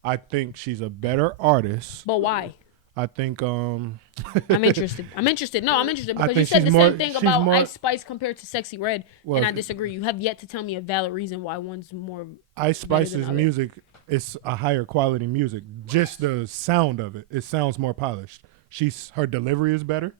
I think she's a better artist. But why? I think I'm interested. No, I'm interested because you said the same thing about Ice Spice compared to Sexy Red, and I disagree. You have yet to tell me a valid reason why one's more. Ice Spice's music is a higher quality music. Just the sound of it sounds more polished. Her delivery is better.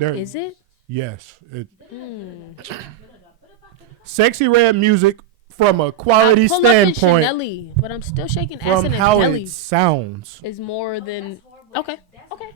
Is it? Yes. Sexy Red music from a quality standpoint, but I'm still shaking ass from in how Nelly it sounds, is more than. Okay,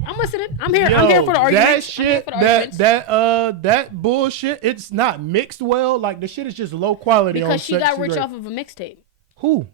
I'm listening. I'm here. I'm here for the argument. That shit, that bullshit. It's not mixed well. Like the shit is just low quality. Because she got rich Red. off of a mixtape. Who?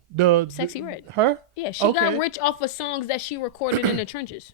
Sexy Red. Her? Yeah, she got rich off of songs that she recorded in the trenches.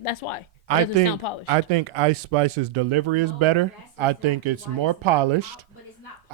That's why. It doesn't sound polished. I think Ice Spice's delivery is better. I think it's more polished.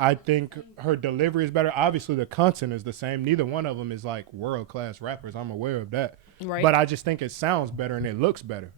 I think her delivery is better. Obviously, the content is the same. Neither one of them is like world-class rappers. I'm aware of that. Right. But I just think it sounds better and it looks better.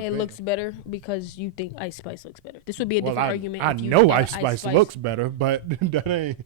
It looks better because you think Ice Spice looks better. This would be a different argument. I know Ice Spice looks better, but that ain't.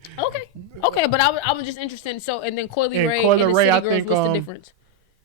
Okay, but I was just interested. So, and then Coily Ray and the City Girls, what's the difference?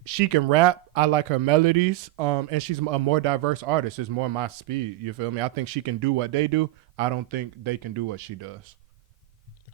She can rap. I like her melodies. And she's a more diverse artist. It's more my speed. You feel me? I think she can do what they do. I don't think they can do what she does.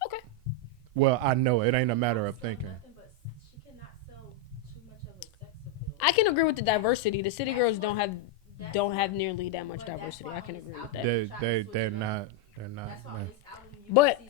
Okay. Well, I know it ain't a matter of thinking. I can agree with the diversity. The City Girls don't have nearly that much diversity. I can agree with that. They're not. But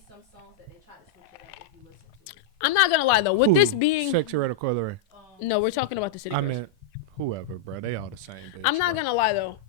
I'm not gonna lie though. With this being Sexy Red or Coily Ray? No, we're talking about the City Girls. I mean, whoever, bro. They all the same. Bitch, I'm not gonna lie though.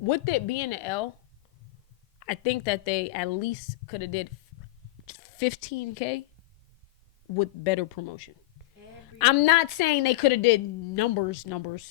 With it being an L, I think that they at least could have did 15K with better promotion. I'm not saying they could have did numbers.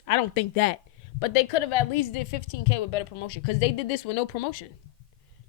I don't think that. But they could have at least did 15K with better promotion because they did this with no promotion.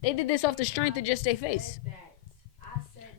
They did this off the strength of just their face.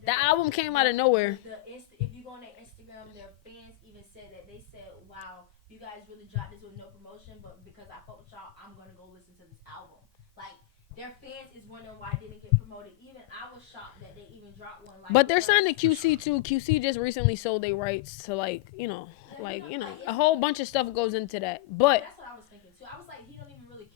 The album came out of nowhere. If you go on their Instagram, their fans even said that. They said, wow, you guys really dropped this with no promotion, but because I fuck with y'all, I'm going to go listen to this album. Like, their fans is wondering why it didn't get promoted. Even I was shocked that they even dropped one. But they're signed to QC too. QC just recently sold their rights to a whole bunch of stuff goes into that. But that's what I was thinking too. I was like, he don't even really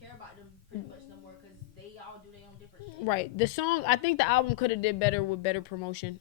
care about them pretty much no more because they all do their own different shit. Right. The song, I think the album could have did better with better promotion.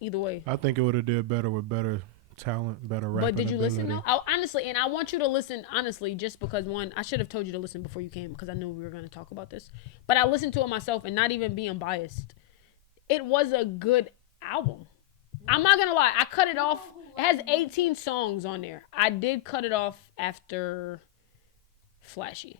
Either way. I think it would have did better with better talent, better rapping. But did you ability. listen though? Honestly, and I want you to listen honestly, just because one, I should have told you to listen before you came because I knew we were going to talk about this. But I listened to it myself and not even being biased. It was a good album. I'm not going to lie. I cut it off. It has 18 songs on there. I did cut it off after Flashy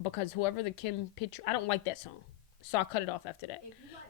because whoever the Kim Picture, I don't like that song. So I cut it off after that.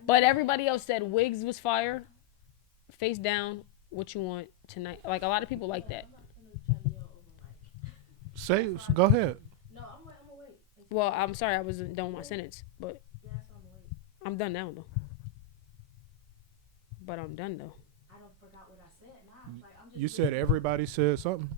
But everybody else said Wigs was fire. Face Down, What You Want Tonight. Like a lot of people like that. Go ahead. No, I'm gonna wait. Well, I'm sorry I wasn't done with my sentence, but I'm done now though. But I'm done though. I don't forgot what I said. Nah, like, I'm just You said everybody said something.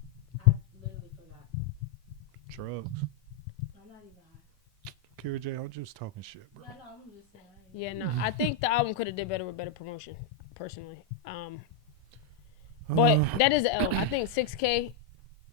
I literally forgot. Drugs. I'm not even high. Kira J, I'm just talking shit, bro. No, I'm just saying. Yeah, no. I think the album could have did better with better promotion, personally. But that is an L. I think 6K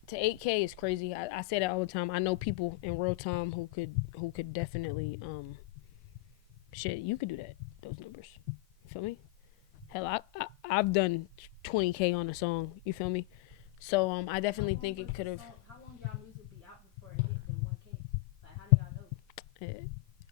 to 8K is crazy. I say that all the time. I know people in real time who could definitely shit. You could do that. Those numbers. You feel me? Hell, I've done 20K on a song. You feel me? So I definitely think it could have. How long y'all music be out before it hit the 1K? Like, how do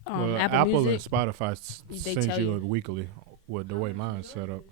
y'all know? Apple Music, and Spotify sends tell you you. it weekly with the way mine's set up.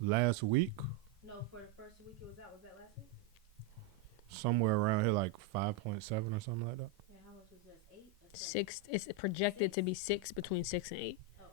Last week, No, for the first week it was out. Was that last week? somewhere around here, like 5.7 or something like that. Yeah, how much was that? 8? 6. It's projected to be 6, between 6 and 8. Oh,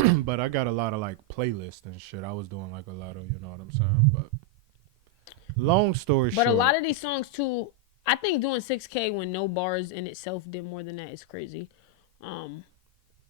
okay. But I got a lot of like playlists and shit. I was doing like a lot of, you know what I'm saying? But long story short. But a lot of these songs too, I think doing 6K when no bars in itself did more than that is crazy.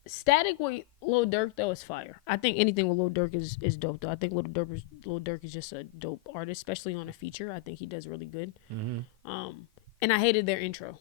Static with Lil Durk though is fire. I think anything with Lil Durk is dope though. I think Lil Durk is just a dope artist, especially on a feature. I think he does really good. And I hated their intro.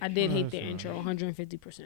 I did hate their intro 150%.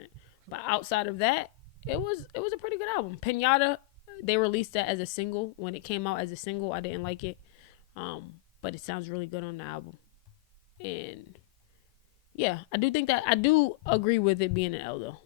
But outside of that, it was a pretty good album. Pinata, they released that as a single. When it came out as a single, I didn't like it. But it sounds really good on the album. And yeah, I do agree with it being an L though.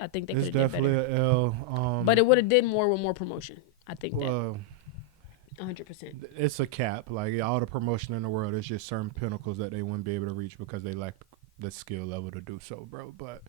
I think they could have did better. It's definitely an L. But it would have did more with more promotion. I think that 100%. It's a cap. Like all the promotion in the world, it's just certain pinnacles that they wouldn't be able to reach because they lack the skill level to do so, bro. But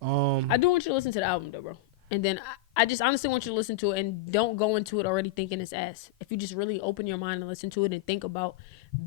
I do want you to listen to the album though, bro. And then I just honestly want you to listen to it and don't go into it already thinking it's ass. If you just really open your mind and listen to it and think about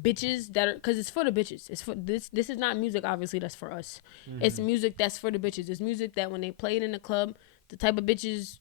bitches that are, because it's for the bitches. It's for this is not music obviously that's for us. It's music that's for the bitches. It's music that when they play it in the club, the type of bitches,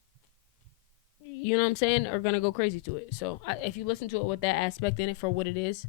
you know what I'm saying, are gonna go crazy to it. So if you listen to it with that aspect in it for what it is,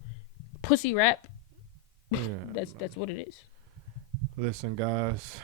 pussy rap, that's what it is. Listen, guys,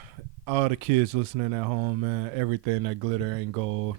all the kids listening at home, man, everything that glitter ain't gold.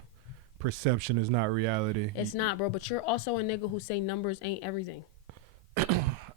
Perception is not reality. It's not, bro. But you're also a nigga who say numbers ain't everything.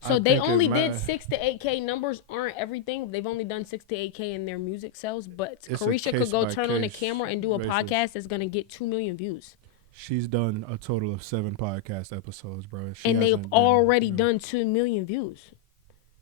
So they only did 6 to 8K. Numbers aren't everything. They've only done 6 to 8K in their music sales. But Carisha could go turn on the camera and do a podcast that's gonna get 2 million views. She's done a total of 7 podcast episodes, bro. And they've already done 2 million views.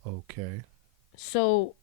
Okay. So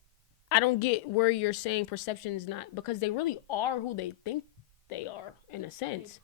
I don't get where you're saying perception is not, because they really are who they think they are in a sense.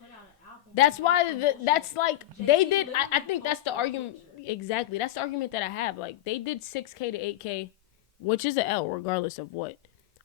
That's why that's like they did. I think that's the argument. Exactly. That's the argument that I have. Like they did 6K to 8K, which is an L regardless of what,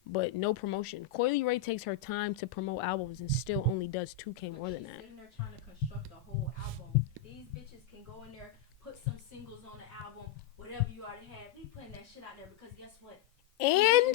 but no promotion. Coily Ray takes her time to promote albums and still only does 2K more than that. Sitting there trying to construct a whole album. These bitches can go in there, put some singles on the album, whatever you already have. We putting that shit out there because guess what? And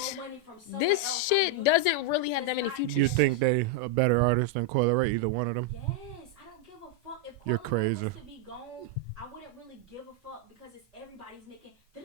this shit doesn't really have that many features. You think they a better artist than Coily Ray? Either one of them? Yes, I don't give a fuck. If you're crazy. Was to be gone, I wouldn't really give a fuck because it's everybody's making. You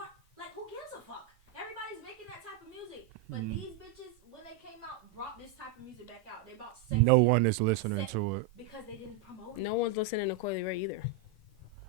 are like, who gives a fuck? Everybody's making that type of music, but these bitches, when they came out, brought this type of music back out. They brought. No one is listening to it because they didn't promote it. No one's listening to Coily Ray either.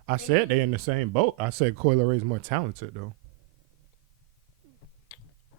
I said they in the same boat. I said Coily Ray's more talented though.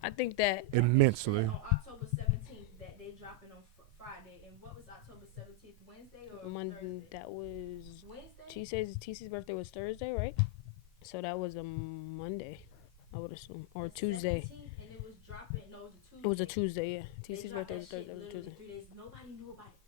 I think that immensely. On October 17th, that they dropping on Friday, and what was October 17th? Wednesday or Monday? Thursday? That was Wednesday. TC's birthday was Thursday, right? So that was a Monday, I would assume, or Tuesday. 17th, and it was dropping. No, it was a Tuesday. It was a Tuesday, yeah. TC's birthday was Thursday. It was Tuesday. 3 days. Nobody knew about it.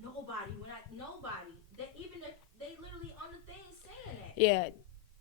Nobody. Nobody. They literally on the thing saying that. Yeah,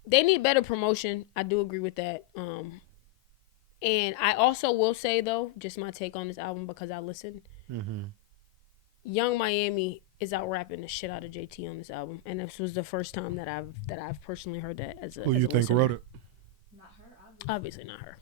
they need better promotion. I do agree with that. And I also will say though, just my take on this album because I listened. Young Miami is out rapping the shit out of JT on this album, and this was the first time that I've personally heard that as a. Who as you a think listener. wrote it? Not her. Obviously not her.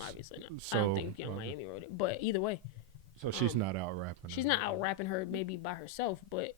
Obviously not. So, I don't think Young Miami wrote it, but either way. So she's not out rapping. She's not out rapping her maybe by herself, but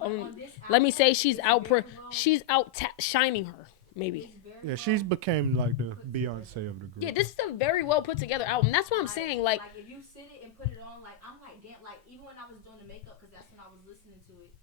on this let me album, say she's out shining her maybe. Yeah, she's became like the Beyonce of the group. Yeah, this is a very well put together album. That's what I'm saying. Like if you sit it and put it on, like I'm like damn. Like even when I was doing the makeup, because that's when I was listening to it,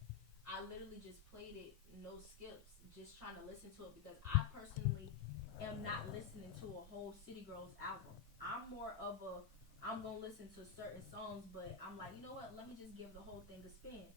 I literally just played it, no skips, just trying to listen to it because I personally am not listening to a whole City Girls album. I'm more of a I'm gonna listen to certain songs, but I'm like, you know what? Let me just give the whole thing a spin.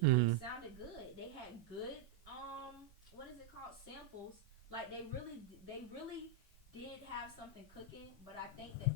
It sounded good. They had good what is it called, samples. Like they really did have something cooking, but I think that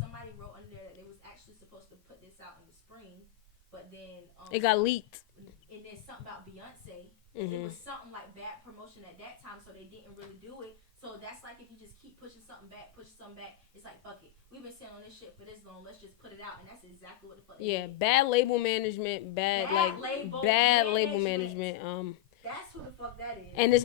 somebody wrote under there that they was actually supposed to put this out in the spring, but then it got leaked. And then something about Beyonce. It was something like bad promotion at that time, so they didn't really do it. So that's like if you just keep pushing something back, it's like fuck it. We've been sitting on this shit for this long. Let's just put it out, and that's exactly what the fuck. Yeah, bad label management, bad label management. That's who the fuck that is. And this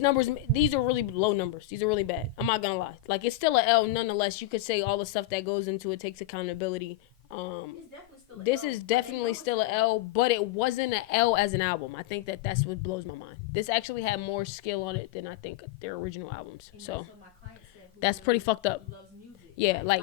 numbers, these are really low numbers. These are really bad. I'm not gonna lie. Like it's still a L, nonetheless. You could say all the stuff that goes into it takes accountability. This is definitely still a L, but it wasn't an L as an album. I think that's what blows my mind. This actually had more skill on it than I think their original albums. So that's pretty fucked up. Yeah, like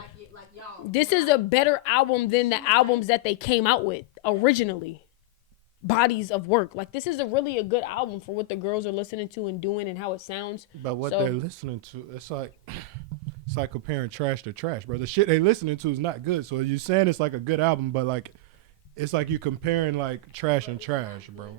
This is a better album than the albums that they came out with originally. Bodies of work. Like, this is really a good album for what the girls are listening to and doing and how it sounds. But what they're listening to, it's like comparing trash to trash, bro. The shit they listening to is not good. So you're saying it's like a good album, but like it's like you comparing like trash and trash, bro.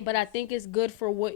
But I think it's good for what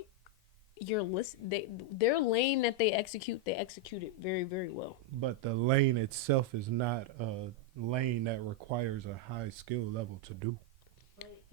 you're listening. Their lane that they execute it very, very well. But the lane itself is not a lane that requires a high skill level to do.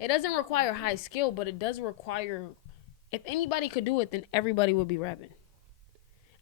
It doesn't require high skill, but it does require. If anybody could do it, then everybody would be rapping.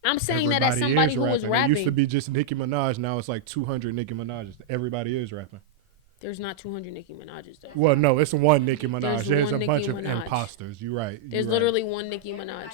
I'm saying that as somebody who was rapping. It used to be just Nicki Minaj. Now it's like 200 Nicki Minajs. Everybody is rapping. There's not 200 Nicki Minajs though. Well, no, it's one Nicki Minaj. There's a bunch of Minaj. imposters. You're right. There's literally one Nicki Minaj.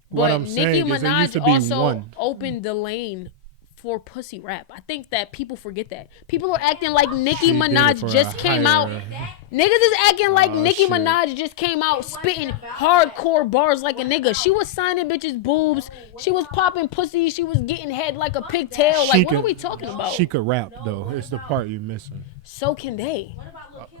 What But I'm Nicki saying is there used to Minaj be also one. opened the lane for pussy rap. I think that people forget that. People are acting like Nicki She did it Minaj for just a came higher- out. Niggas is acting like Nicki shit. Minaj just came out spitting hardcore bars like a nigga. She was signing bitches' boobs. She was popping pussy. She was getting head like a pigtail. Like, what are we talking about? She could rap, though. It's the part you're missing. So can they. What about Lil Kim?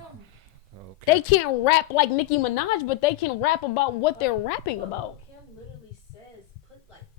Okay. They can't rap like Nicki Minaj, but they can rap about what they're rapping about. Kim literally says,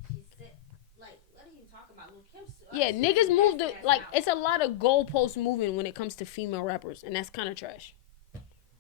she said, like, what are you talking about? Lil Kim. Yeah, niggas move the, like, it's a lot of goalposts moving when it comes to female rappers, and that's kind of trash.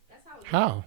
That's how. How?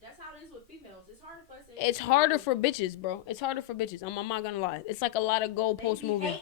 That's how it is with females. It's harder for us. It's harder for bitches, bro. It's harder for bitches. I'm not gonna lie. It's like a lot of goalposts moving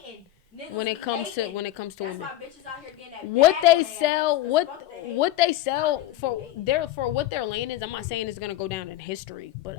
when it comes to women. That's why bitches out here getting that What bag they on their sell, ass. what they sell for what their lane is. I'm not saying it's gonna go down in history, but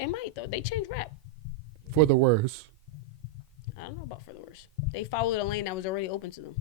it might though. They change rap. For the worse. I don't know about for the worse. They followed a lane that was already open to them.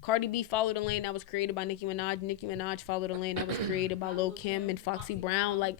Cardi B followed a lane that was created by Nicki Minaj. Nicki Minaj followed a lane that was created by Lil Kim and Foxy Brown. Like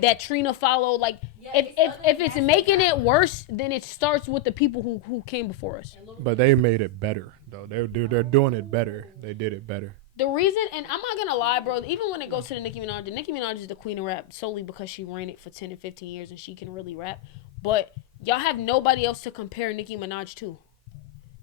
that Trina followed. Like if it's making it worse, then it starts with the people who came before us. But they made it better, though. They're doing it better. They did it better. The reason, and I'm not gonna lie, bro, even when it goes to the Nicki Minaj is the queen of rap solely because she ran it for 10 and 15 years and she can really rap. But y'all have nobody else to compare Nicki Minaj to.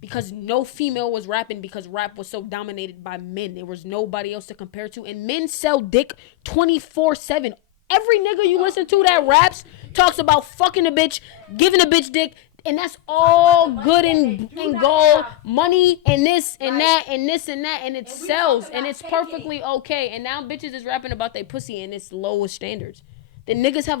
Because no female was rapping because rap was so dominated by men. There was nobody else to compare to. And men sell dick 24/7. Every nigga you listen to that raps talks about fucking a bitch, giving a bitch dick, and that's all good and gold, money and this and that and this and that, and it sells and it's perfectly okay. And now bitches is rapping about their pussy and it's lowest standards. The niggas have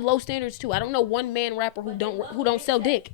low standards too. I don't know one man rapper who don't sell dick.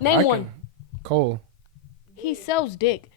Name one. Cole. He sells dick.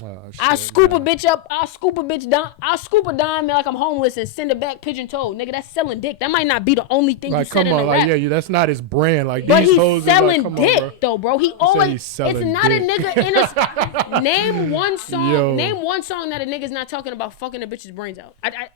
Oh, shit, I scoop a bitch up. I scoop a bitch down. I scoop a dime like I'm homeless and send it back pigeon toed. Nigga, that's selling dick. That might not be the only thing you said in a rap. Yeah, that's not his brand. Like, but these he's hoes selling like, dick though, bro. He always. he's selling It's not dick. a nigga in a. Name one song. Yo. Name one song that a nigga's not talking about fucking a bitch's brains out. I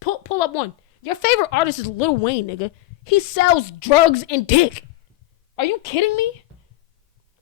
pull up one. Your favorite artist is Lil Wayne, nigga. He sells drugs and dick. Are you kidding me?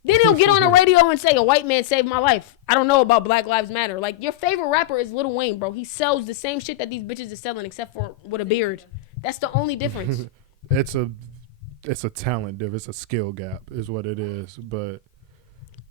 Then he'll get on the radio and say, a white man saved my life. I don't know about Black Lives Matter. Like, your favorite rapper is Lil Wayne, bro. He sells the same shit that these bitches are selling except for with a beard. That's the only difference. It's a talent diff. It's a skill gap is what it is. But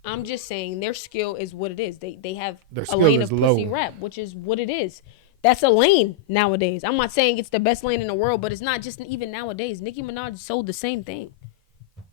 I'm just saying their skill is what it is. They have their a skill lane is of low. pussy rap, which is what it is. That's a lane nowadays. I'm not saying it's the best lane in the world, but it's not just even nowadays. Nicki Minaj sold the same thing.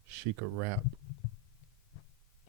She could rap.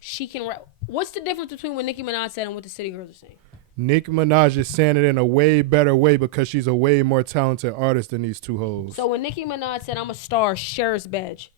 She can rap. What's the difference between what Nicki Minaj said and what the City Girls are saying? Nicki Minaj is saying it in a way better way because she's a way more talented artist than these two hoes. So when Nicki Minaj said, I'm a star, sheriff's badge,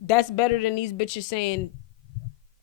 that's better than these bitches saying,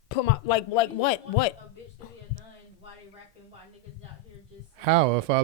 put my, like what? A bitch to be a nun while they rapping, while niggas out here just. How? If I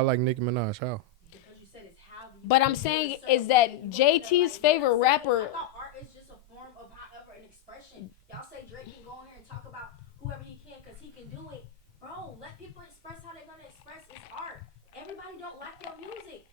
like Nicki Minaj, how? Because you said it's how. But I'm saying is that JT's favorite rapper. I thought art is just a form of however an expression. Y'all say Drake can go in here and talk about whoever he can because he can do it. Bro, let people express how they're gonna express. It's art. Everybody don't like your music.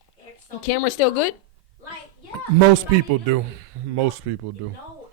The camera's still good? Like, yeah. Most people do. Most people do. No,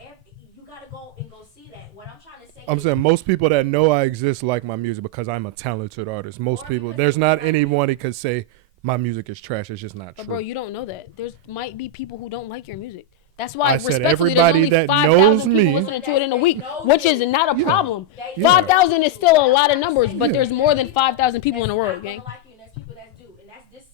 you gotta go and go see that. What I'm trying to say. I'm saying most people that know I exist like my music because I'm a talented artist. Most people, there's not anyone that could say my music is trash. It's just not true. But bro, you don't know that. There's might be people who don't like your music. That's why, I said respectfully, everybody there's only that knows 5,000 people me. listening to it in a week, which is not a problem. Yeah. 5,000 is still a lot of numbers, but Yeah. there's more than 5,000 people in the world, That's gang. not gonna like you, and there's people that do, and that's this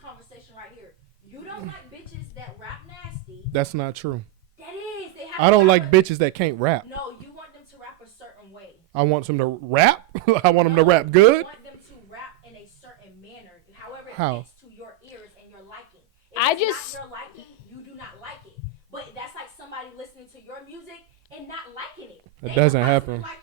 conversation right here. You don't like bitches that rap nasty. That's not true. That is. They have I don't to like rap bitches that can't rap. No, you want them to rap a certain way. I want them to rap. I want them to rap You good. want them to rap in a certain manner, however it How? fits to your ears and your liking. If I it's just- not your liking, you do not like it. But that's like somebody listening to your music and not liking it. It They doesn't can possibly happen. Like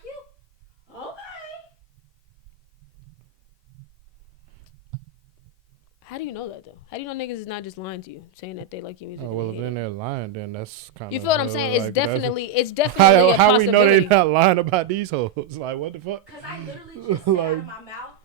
you. Okay. How do you know that though? How do you know niggas is not just lying to you, saying that they like your music? Oh and well, they if hate then it? they're lying, then that's kind of. You feel what I'm saying? It's like, definitely a How we know possibility. they not lying about these hoes? Like what the fuck? Because I literally just said out Like- of my mouth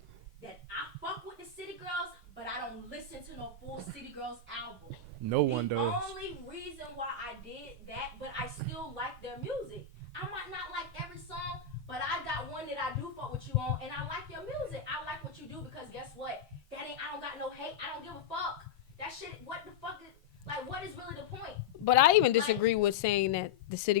that I fuck with the City Girls, but I don't listen to no full City Girls album. No one The does. only reason why I did that, but I still like their music. I might not like every song, but I got one that I do fuck with you on, and I like your music. I like what you do because guess what? That ain't. I don't got no hate. I don't give a fuck. That shit. What the fuck is like? What is really the point? But I even disagree with saying that the City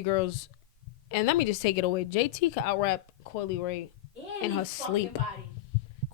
Girls, and let me just take it away. JT could out rap Coily Ray. In her Any fucking sleep. body.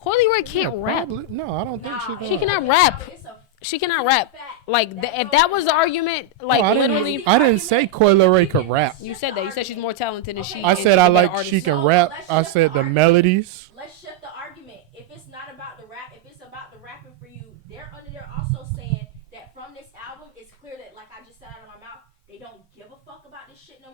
Coily Ray can't Yeah, rap. probably. No, I don't think Nah, she can. She cannot it's rap. it's a She cannot rap. fact. Like if that was the argument, like No, literally, I didn't say Coily Ray could rap. you said that. You said she's more talented than she. I and said she's I a better like artist. she can No, rap. let's I shift said the the argument. melodies. Let's shift the argument. If it's not about the rap, if it's about the rapping for you, they're under there also saying that from this album, it's clear that, like I just said out of my mouth, they don't give a fuck about this shit no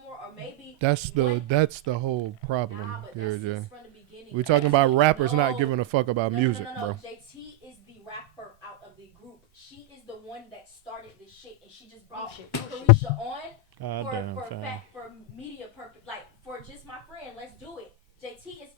more, or maybe That's the whole problem Nah, but here, that's Jay. just from the beginning. We talking about rappers not No. giving a fuck about music, no. bro. JT is the rapper out of the group. She is the one that started this shit, and she just brought Bullshit. Carisha on God damn, for fam. for media purpose, like for just my friend. Let's do it. JT has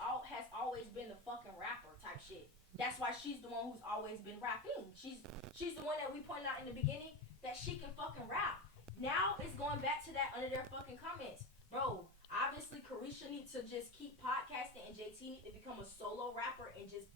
always been the fucking rapper type shit. That's why she's the one who's always been rapping. She's the one that we pointed out in the beginning that she can fucking rap. Now it's going back to that under their fucking comments, bro. Obviously, Carisha needs to just keep podcasting, and JT need to become a solo rapper and just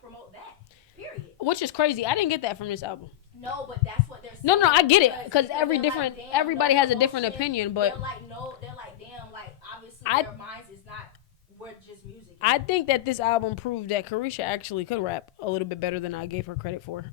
promote that. Period. Which is crazy. I didn't get that from this album. No, but that's what they're saying. No, I get it, because they're everybody no has a different emotion. opinion, but they're like damn, like obviously I- their minds is not where just music. I think that this album proved that Carisha actually could rap a little bit better than I gave her credit for.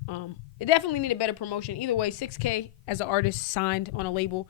It definitely needed better promotion. Either way, 6K as an artist signed on a label,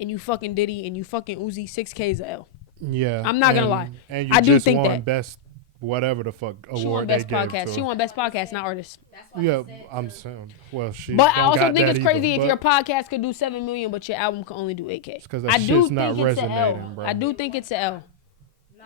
and you fucking Diddy and you fucking Uzi, 6K is a L. Yeah, I'm not gonna lie. And you I do just think won that. best whatever the fuck She won award best they gave podcast. to She her. won best podcast, not artist. That's why Yeah, I said I'm to- saying. Well, she. But I don't also got think that it's crazy either, if your but podcast could do 7 million, but your album could only do 8K. 'cause that I do shit's not think it's a L. resonating, bro. I do think it's a L.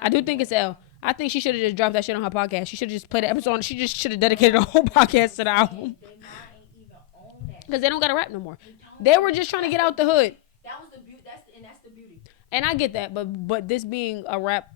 I do think it's a L. I think she should have just dropped that shit on her podcast. She should have just played the episode. She just should have dedicated a whole podcast to the album. They mind ain't even on that. Because they don't got to rap no more. They were just trying to get out the hood. That was the beauty. That's the beauty. And I get that. But this being a rap,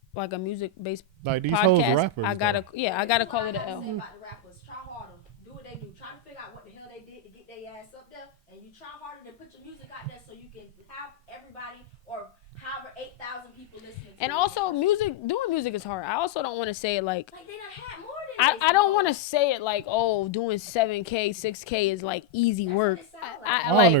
like a music-based Like these hoes podcast, rappers. I gotta This is call what it I a gotta L. say about the rappers. Try harder. Do what they do. Try to figure out what the hell they did to get their ass up there, and you try harder to put your music out there so you can have everybody or however 8,000 people listening. To And it. also, doing music is hard. I also don't want to say it like, like they done had more than I don't want to say it like, oh, doing 7K, 6K is like easy work. That's what it sound like. I Like, don't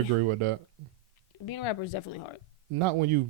agree with that. being a rapper is definitely hard. Not when you.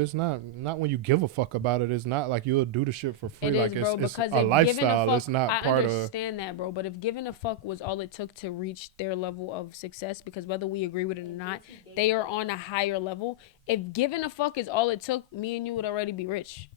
It's not when you give a fuck about it. It's not like you'll do the shit for free. It like is, bro, it's because a if lifestyle. giving a fuck, It's not I part of. understand that, bro. But if giving a fuck was all it took to reach their level of success, because whether we agree with it or not, they are on a higher level. If giving a fuck is all it took, me and you would already be rich.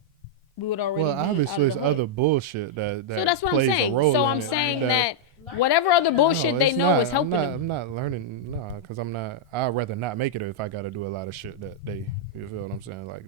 We would already. Well, be out obviously, of it's the hood. other bullshit that So that's what I'm plays saying. a role So in I'm it. saying That- that whatever other bullshit No, they it's know not. is helping them. I'm not learning, because I'm not. I'd rather not make it if I got to do a lot of shit that they. You feel what I'm saying? Like,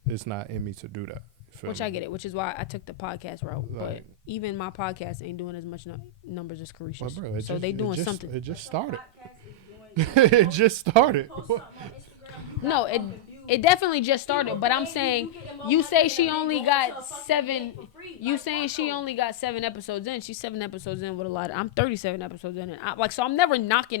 it's not in me to do that. You feel Which me? I get it, which is why I took the podcast route. But Like- even my podcast ain't doing as much numbers as Well, Carisha's. bro, So they doing something. It just started. Podcast is doing- It just started. Post something on Instagram, you No, got fucking views. it definitely just started. People But I'm pay saying, getting more you money say than she they only go got to a fucking 7. event for free. You saying she only got 7 episodes in? She's 7 episodes in with a lot. I'm 37 episodes in, and so I'm never knocking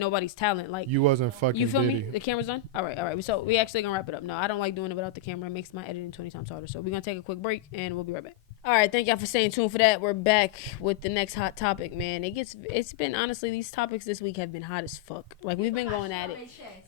nobody's talent. Like You wasn't fucking. you feel Diddy. me? The camera's on. All right. So we actually gonna wrap it up. No, I don't like doing it without the camera. It makes my editing 20 times harder. So we're gonna take a quick break, and we'll be right back. All right, thank y'all for staying tuned for that. We're back with the next hot topic, man. It's been honestly, these topics this week have been hot as fuck. Like we've been going at it.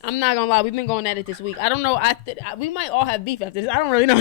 I'm not gonna lie, we've been going at it this week. I don't know. We might all have beef after this. I don't really know.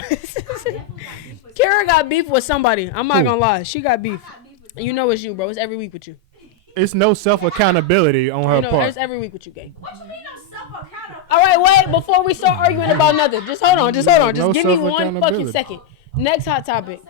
Kara got beef with somebody. I'm not gonna lie, she got beef. You know it's you, bro. It's every week with you. It's no self accountability on her part. It's every week with you, gang. What you mean no self-accountability? All right, wait. Before we start arguing about nothing, just hold on. Just No give me one self-accountability. fucking second. Next hot topic.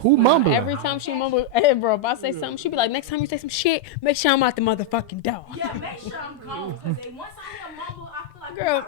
Who mumbling? Every time she mumble, hey, bro, if I say something, she be like, next time you say some shit, make sure I'm out the motherfucking door. Yeah, make sure I'm gone. Because once I hear mumble, I feel like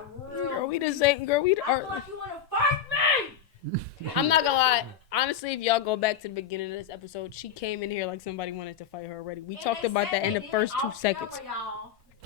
Girl, we the same. Girl, we I feel like you want to fight me. I'm not gonna lie. Honestly, if y'all go back to the beginning of this episode, she came in here like somebody wanted to fight her already. We talked about that in the first 2 seconds.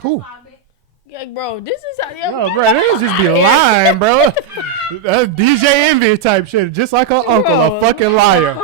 Who? Like, bro, this is how. No, bro, they just be lying, bro. That's DJ Envy type shit. Just like her uncle, a fucking liar.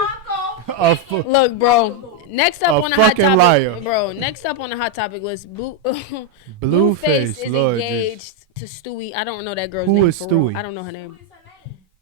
Look, bro. Next up on the hot topic, liar. bro. Next up on the hot topic list, Blueface is Lord engaged to Stewie. I don't know that girl's Who name. is for real. Stewie? I don't know her name.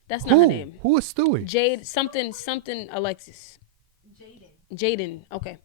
That's not her name. Who is Stewie? Jade something Alexis. Jaden. Okay.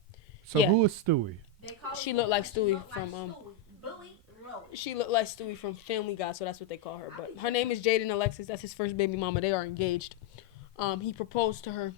So who is Stewie? She looked like Stewie from She looked like Stewie from Family Guy, so that's what they call her. But her name is Jaden Alexis. That's his first baby mama. They are engaged. He proposed to her.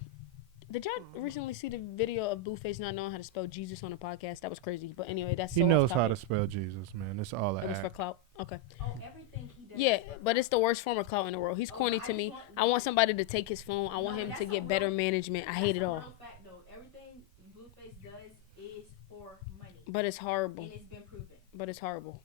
Did y'all recently see the video of Blueface not knowing how to spell Jesus on a podcast? That was crazy. But anyway, that's he knows how to spell Jesus, man. It's all It was for act. clout. Okay. Oh, everything he does. Yeah, but it's the worst form of clout in the world. He's corny to me. I want somebody to take his phone. I want him to get better management. I hate it all. Fact, though. Everything Blueface does is for money. But it's horrible. And it's been proven. But it's horrible.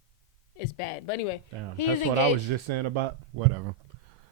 It's bad. But anyway, Damn, he that's is what I was engaged. just saying about whatever.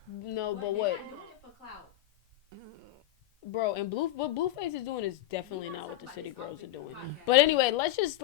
No, but They're what? not doing it for clout. Bro, and what Blueface is doing is definitely not what the city girls are doing. But anyway, let's just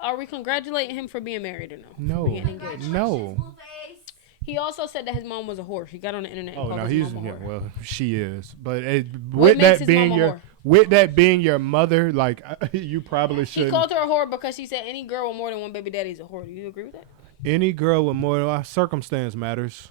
are we congratulating him for being married or no? No, For getting engaged? no. Blueface. He also said that his mom was a whore. He got on the internet and Oh called no, his he's mom a whore. well, she is. But What with makes that his being mom a your whore? with that being your mother, like you probably He should. called her a whore because she said any girl with more than one baby daddy is a whore. Do you agree with that? Any girl with more circumstance matters.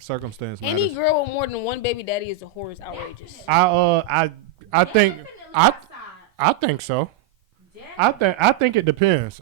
Circumstance matters. Any girl with more than one baby daddy is a whore is outrageous. I think so. I think it depends.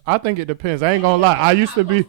I ain't gonna lie. I used to be.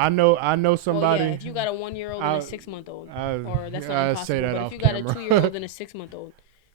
I know somebody. Well, yeah, if you got a 1-year-old and a 6-month-old, or that's not I'll impossible. say that But off if you got camera. a 2-year-old and a 6-month-old,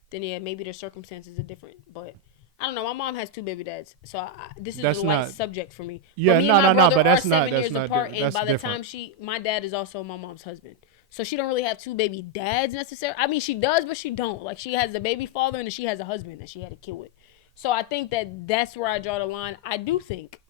then yeah, maybe their circumstances are different. But I don't know. My mom has 2 baby dads, so this is That's a light not- subject for me. Yeah, but me no, and my no, brother but that's are not- 7 that's years not apart, di- and that's by the different. time my dad is also my mom's husband, so she don't really have 2 baby dads necessarily. I mean, she does, but she don't. Like she has the baby father, and then she has a husband that she had a kid with. So I think that's where I draw the line. I do think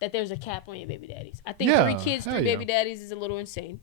that there's a cap on your baby daddies. I think Yeah, 3 kids, 3 hell baby yeah. daddies is a little insane.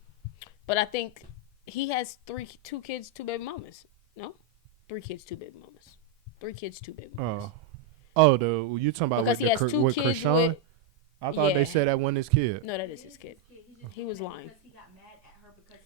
But I think he has 2 kids, 2 baby mamas. No? 3 kids, 2 baby mamas. 3 kids, 2 baby mamas. You talking about Because he has 2 with kids Krishan? with... I thought Yeah. they said that wasn't his kid. No, that is his kid. He was lying. Because he got mad at her because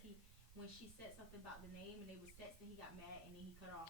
when she said something about the name and they was texting, he got mad and then he cut off.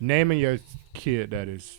Naming your kid, that is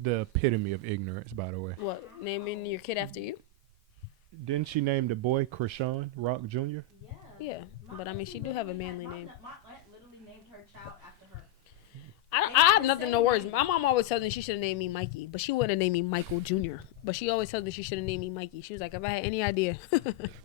the epitome of ignorance, by the way. What? Naming your kid after you? Didn't she name the boy Krishan Rock Jr.? Yeah. Yeah. But I mean, she do have a manly name. My aunt literally named her child after her. I have nothing, no words. My mom always tells me she should have named me Mikey, but she wouldn't have named me Michael Jr. But she always tells me she should have named me Mikey. She was like, if I had any idea,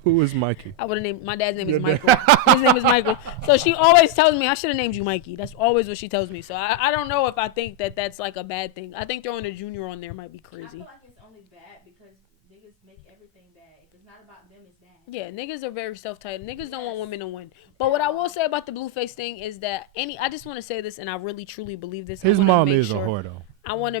Who is Mikey? I would have named. My dad's name is Your Michael. dad. His name is Michael. So she always tells me I should have named you Mikey. That's always what she tells me. So I don't know if I think that's like a bad thing. I think throwing a junior on there might be I crazy. feel like it's only bad because niggas make everything bad. If it's not about them, it's bad. Yeah, niggas are very self-titled. Niggas don't want women to win. But what I will say about the Blueface thing is that I just want to say this, and I really truly believe this. His mom is a whore, though. I want to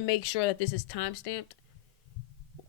make sure that this is time-stamped.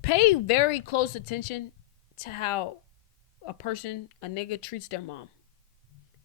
Pay very close attention to how a nigga treats their mom.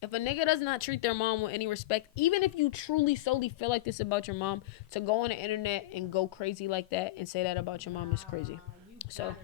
If a nigga does not treat their mom with any respect, even if you truly solely feel like this about your mom, to go on the internet and go crazy like that and say that about your mom is crazy. So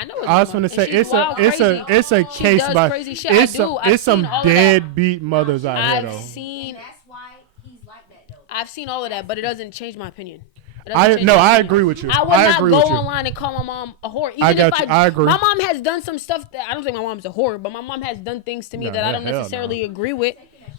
I know. I was gonna say it's a She case does by crazy shit. it's some deadbeat mothers out here I've though. seen. And that's why he's like that though. I've seen all of that, but it doesn't change my opinion. I agree with you. I would not go online and call my mom a whore. Even I agree. My mom has done some stuff that I don't think my mom's a whore, but my mom has done things to me that I don't necessarily agree with.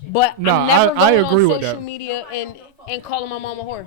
But I'm never going on social media and calling my mom a whore.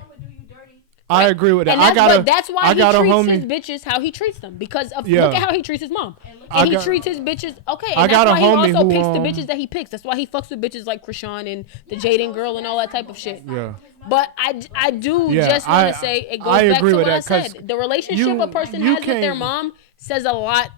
I agree with that. And that's why he treats his bitches how he treats them. Because look at how he treats his mom. And he treats his bitches okay. And that's why he also picks the bitches that he picks. That's why he fucks with bitches like Krishan and the Jaden girl and all that type of shit. Yeah. But I do just want to say it goes back to what I said. The relationship a person has with their mom says a lot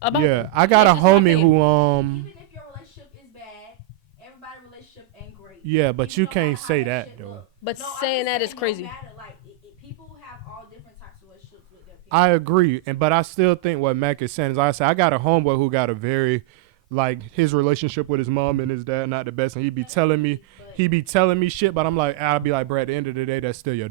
about them. Yeah, I got a homie who Even if your relationship is bad, everybody's relationship ain't great. Yeah, but you can't say that though. But saying that is crazy. No matter, like, people have all different types of relationships with their people. I agree, but I still think what Mac is saying is I got a homeboy who got a very like his relationship with his mom and his dad not the best, and he be telling me shit, but I'm like, I'll be like, bro, at the end of the day, that's still your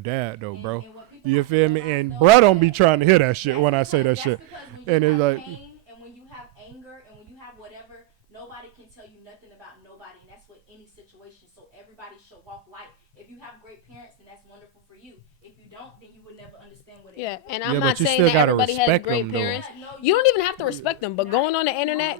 dad though, bro. You feel me? And bro don't be trying to hear that shit when I say that shit. And it's like, and when you have anger and when you have whatever, nobody can tell you nothing about nobody, and that's with any situation. So everybody should walk light. If you have great parents, then that's wonderful for you. If you don't, then you would never understand what it is. Yeah, and I'm not saying that everybody has great parents. You don't even have to respect them, but going on the internet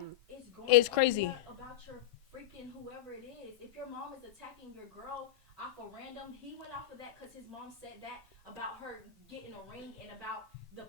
is crazy. About your freaking whoever it is. If your mom is attacking your girl off a random, he went off of that because his mom said that about her getting a ring and about the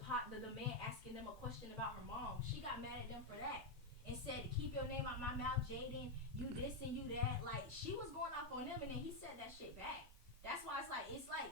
man asking them a question about her mom. She got mad at them for that and said, keep your name out my mouth, Jaden, you this and you that. Like, she was going off on them, and then he said that shit back. That's why it's like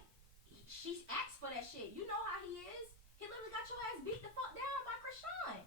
she asked for that shit. You know how he is. He literally got your ass beat the fuck down by Krishan.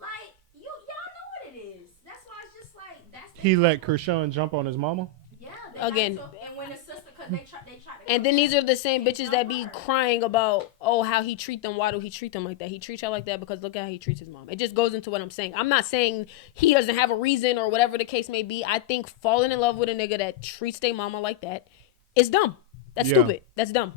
Like, y'all know what it is. That's why it's just like he let Krishan jump on his mama. Yeah. Again. And when the sister, cause they tried to. And then these are the same bitches that be crying about, oh, how he treat them. Why do he treat them like that? He treats her like that because look at how he treats his mom. It just goes into what I'm saying. I'm not saying he doesn't have a reason or whatever the case may be. I think falling in love with a nigga that treats their mama like that is dumb. That's stupid. That's dumb.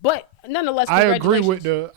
But nonetheless, I agree with the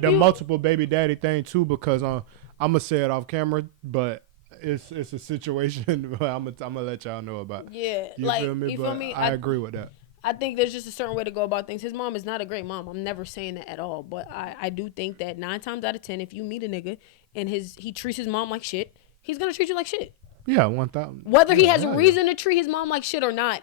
the multiple baby daddy thing too, because I'm gonna say it off camera, but it's a situation I'm gonna let y'all know about. Yeah, you feel me? I agree with that. I think there's just a certain way to go about things. His mom is not a great mom. I'm never saying that at all. But I do think that 9 times out of 10, if you meet a nigga and he treats his mom like shit, he's gonna treat you like shit. Yeah, 1,000. Whether he has a reason to treat his mom like shit or not,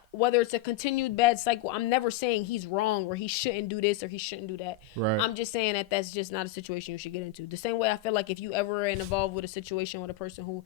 whether it's a continued bad cycle, I'm never saying he's wrong or he shouldn't do this or he shouldn't do that. Right. I'm just saying that that's just not a situation you should get into. The same way I feel like if you ever are involved with a situation with a person who,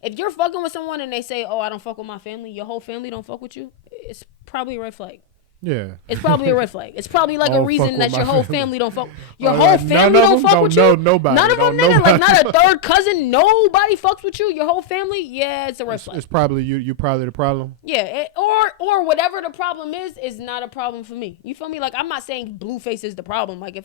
if you're fucking with someone and they say, oh, I don't fuck with my family, your whole family don't fuck with you, it's probably a red flag. Yeah. It's probably a red flag. It's probably like a reason that your whole family don't fuck. Your whole family don't fuck with you. Nobody. None of them, nigga. Like not a third cousin. Nobody fucks with you. Your whole family. Yeah, it's a red flag. It's probably you. You probably the problem. Yeah, or whatever the problem is not a problem for me. You feel me? Like I'm not saying Blueface is the problem. Like if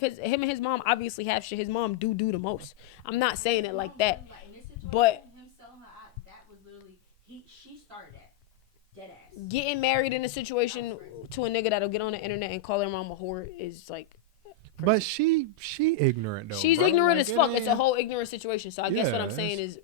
him and his mom obviously have shit, his mom do the most. I'm not saying it like that. But him selling her out, that was literally she started that. Dead ass. Getting married in a situation to a nigga that'll get on the internet and call her mom a whore is like crazy. But she ignorant though. She's ignorant as fuck. It's a whole ignorant situation. So I guess what I'm saying is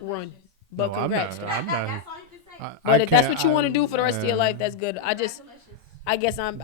run. But congrats. I'm not. That's all you can say. But if that's what you want to do for the rest of your life, that's good. I guess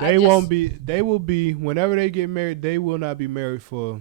They won't be. They will be whenever they get married. They will not be married for.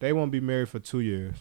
They won't be married for 2 years.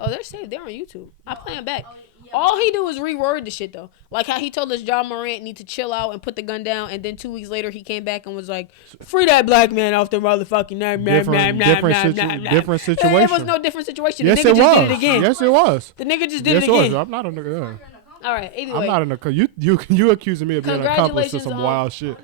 Oh, they're saved. They're on YouTube. I play them back. All he do is reword the shit though. Like how he told us John Morant need to chill out and put the gun down, and then 2 weeks later he came back and was like, "Free that black man off the motherfucking name." Different situation. There was no different situation. Yes, the nigga it just was. did it again. Yes, it was. The nigga just did it again. I'm not a nigga. All right. Anyway, I'm not in a. You accusing me of being an accomplice to some wild shit.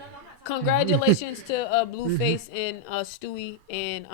Congratulations to Blueface and Stewie and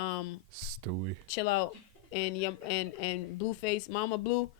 Stewie. Chill out and Blueface, Mama Blue.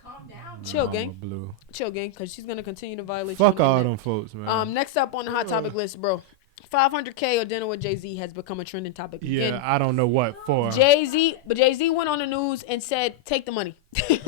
Calm down. Chill, Mama gang. Blue. Chill, gang, because she's gonna continue to violate. Fuck all them folks, man. Next up on the hot topic list, bro. 500K or dinner with Jay-Z has become a trending topic again. Yeah, I don't know what for. Jay-Z went on the news and said, "Take the money."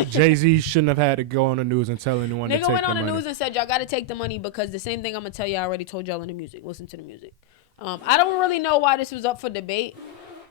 Jay-Z shouldn't have had to go on the news and tell anyone to take the money. Nigga went on the news and said, "Y'all got to take the money because the same thing I'm gonna tell you, I already told y'all in the music. Listen to the music." I don't really know why this was up for debate.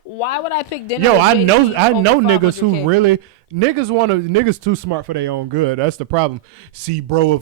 Why would I pick dinner? Yo, with I Jay-Z know over niggas who 500K? really niggas too smart for their own good. That's the problem. See, bro,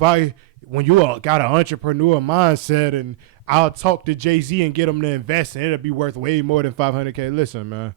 when you got an entrepreneur mindset and I'll talk to Jay-Z and get him to invest and it'll be worth way more than 500K. Listen, man.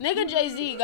Nigga Jay-Z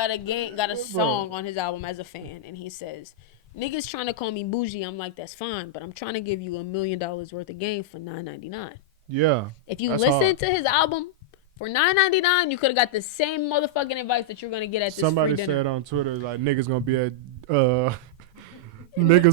got a song on his album as a fan, and he says, "Niggas trying to call me bougie." I'm like, that's fine, but I'm trying to give you $1 million worth of game for $9.99. Yeah. If you that's listen hard. to his album for $9.99, you could have got the same motherfucking advice that you're gonna get at this Somebody free dinner. said on Twitter like niggas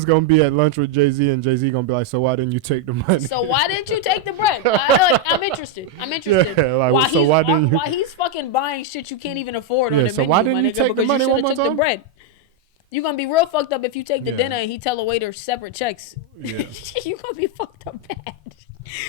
gonna be at lunch with Jay-Z and Jay-Z gonna be like, so why didn't you take the money? So why didn't you take the bread? I'm interested. Yeah, like, so why didn't you? Why he's fucking buying shit you can't even afford on Yeah, the so menu, why my didn't you nigga, take the because money you one should more have took the time? bread. You're gonna be real fucked up if you take the Yeah. dinner and he tell a waiter separate checks. Yeah. You gonna be fucked up bad.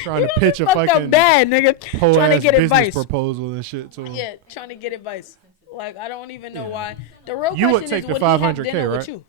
Trying to You pitch a fucked up fucking bad, nigga. whole Trying to ass get business advice. proposal and shit too. Yeah, trying to get advice. Like, I don't even know Yeah. why. The real You would question take is, the would he have 500K, dinner with right? you?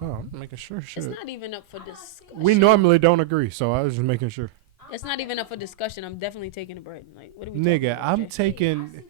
Oh, I'm making sure. It's Shit. not even up for discussion. We normally don't agree, so I was just making sure. It's not even up for discussion. I'm definitely taking the bread. Like, what are we Nigga, talking about, I'm Jay? taking.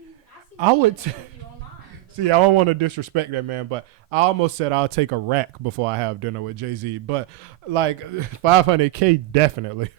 I would. See, I don't want to disrespect that man, but I almost said I'll take a rack before I have dinner with Jay-Z. But like 500K, definitely.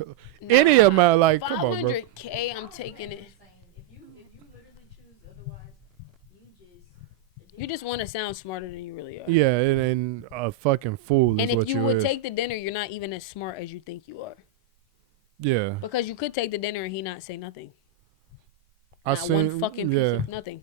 Any amount, like, come on, bro. 500K, I'm taking it. If you literally choose otherwise, You just want to sound smarter than you really are. Yeah, and a fucking fool And is what if you you would is. take the dinner, you're not even as smart as you think you are. Yeah, Because you could take the dinner and he not say nothing. I Not one seen. fucking piece Yeah, of nothing.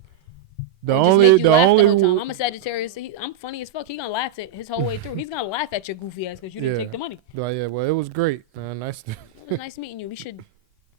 the Or just only make you the laugh only the whole time. rule- I'm a Sagittarius. I'm funny as fuck. He gonna laugh it his whole way through. He's gonna laugh at your goofy ass because you didn't Yeah. take the money. Like, yeah, well, it was great, man. Nice. It was nice meeting you. We should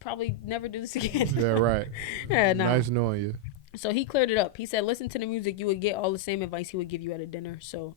probably never do this again. Yeah, right. Yeah, no. Nice knowing you. So he cleared it up. He said, listen to the music. You would get all the same advice he would give you at a dinner. So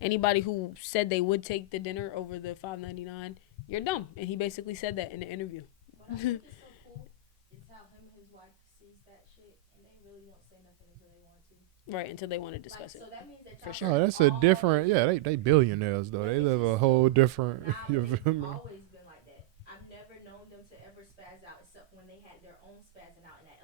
anybody who said they would take the dinner over the $5.99, you're dumb. And he basically said that in the interview. What I think is so cool is how him and his wife sees that shit and they really won't say nothing until they want to. Right, until they want to discuss it. So that means that For y'all sure. Oh, that's a different. Yeah, they billionaires though. They live a whole different. Nah, You it's feel me? always been like that. I've never known them to ever spaz out except when they had their own spazzing out in that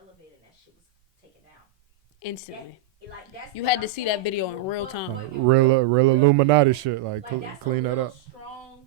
elevator and that shit was taken down. Instantly. That's You what had I'm to see saying. that video in real time. Real Illuminati shit. Like, That's clean a that real up. strong,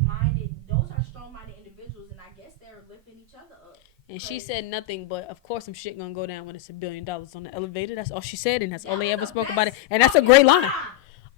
minded. Those are strong-minded individuals, and I guess they're lifting each other up. And she said nothing but, of course, some shit gonna go down when it's $1 billion on the elevator. That's all she said, and that's all they ever spoke about it. And that's a great line.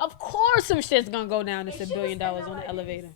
Of course, some shit's gonna go down. It's $1 billion on the elevator.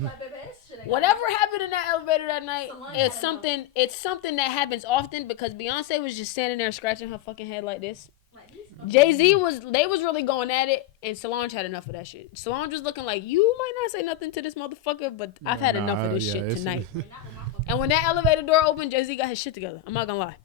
Like, baby, this shit ain't Whatever happened in that elevator that night, Solange it's had something. It's something that happens often because Beyonce was just standing there scratching her fucking head like this. like these Jay-Z was really going at it, and Solange had enough of that shit. Solange was looking like, you might not say nothing to this motherfucker, but I've had enough of this shit tonight. not with my fucking And when that elevator door opened, Jay-Z got his shit together. I'm not gonna lie.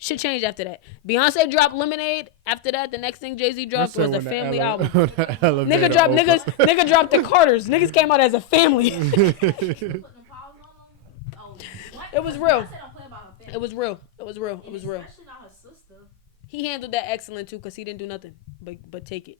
Shit changed after that. Beyonce dropped Lemonade. After that, the next thing Jay-Z dropped was a family album. Nigga dropped the Carters. Niggas came out as a family. putting them paws on them. Oh, what? It was real. Beyonce don't play about her family. It was real. It was real. It was real. Especially not her sister. He handled that excellent too, because he didn't do nothing but take it.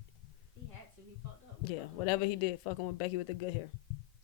He had to. He fucked up. Yeah, whatever he did, fucking with Becky with the good hair.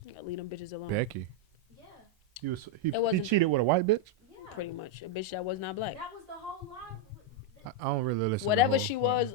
You gotta leave them bitches alone. Becky. Yeah. He wasn't- cheated with a white bitch. Yeah. Pretty much. A bitch that was not black. That was the whole line. I don't really listen. Whatever to she whole- was,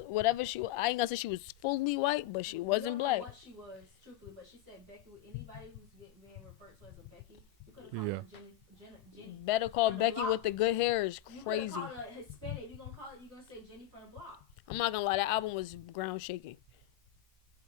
I ain't gonna say she was fully white, but she wasn't black. What she was, truthfully, but she said Becky. Anybody who's being referred to as a Becky, you could have called Yeah. her Jenny. Better call Becky with the good hair is You crazy. call her Hispanic. You gonna call it? You gonna say Jenny from the block? I'm not gonna lie, that album was ground shaking.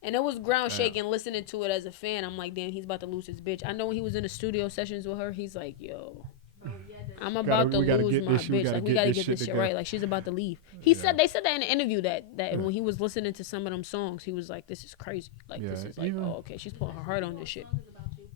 And it was ground shaking listening to it as a fan. I'm like, damn, he's about to lose his bitch. I know when he was in the studio sessions with her, he's like, yo, Bro, yeah, I'm about we gotta to lose get my this- we bitch. gotta Like, we get gotta this get this shit shit together. right. Like, she's about to leave. They said that in the interview that when he was listening to some of them songs, he was like, this is crazy. Like, this Yeah, is like, even- oh, okay, she's putting her heart on this shit. song is about you.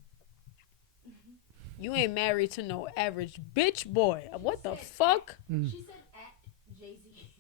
You ain't married to no average bitch boy. What the fuck? She said at Jay Z.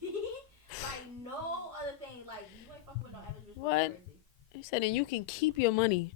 Like no other thing. Like you ain't fucking with no average bitch. What? Crazy. He said, and you can keep your money.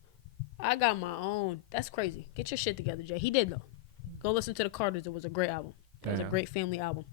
I got my own. That's crazy. Get your shit together, Jay. He did, though. Go listen to the Carters. It was a great album. It was a Damn. great family album.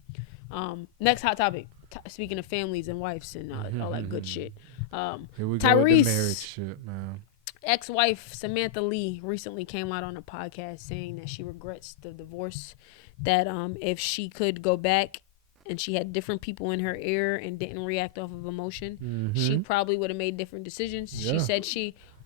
Next hot topic. Speaking of families and wives and all that good shit. Here we go with the Tyrese marriage shit, man. ex-wife Samantha Lee recently came out on a podcast saying that she regrets the divorce. That if she could go back and she had different people in her ear and didn't react off of emotion, she probably would have made different decisions. Yeah. She said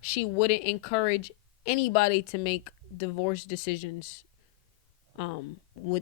she wouldn't encourage anybody to make divorce decisions in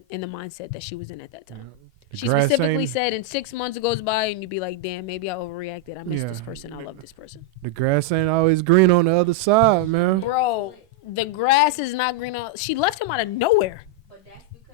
the mindset that she was in at that time. She specifically said in 6 months goes by and you'd be like, damn, maybe I overreacted. I miss this person. I love this person. The grass ain't always green on the other side, man. Bro, the grass is not green. She left him out of nowhere.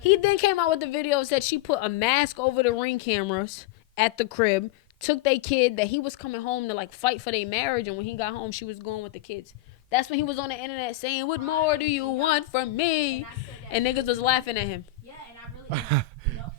He then came out with the video and said she put a mask over the Ring cameras at the crib, took their kid, that he was coming home to like fight for their marriage, and when he got home, she was going with the kids. That's when he was on the internet saying, "What more do you want from me?" And niggas was laughing at him. Yeah, and I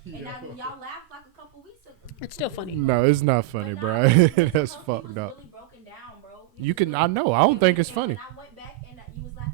really, and y'all laughed like a couple weeks ago. It's still funny. No, it's not funny, bro. That's fucked up. Really broken down, bro. You can, I know. I don't think it's funny. I went back and you was laughing.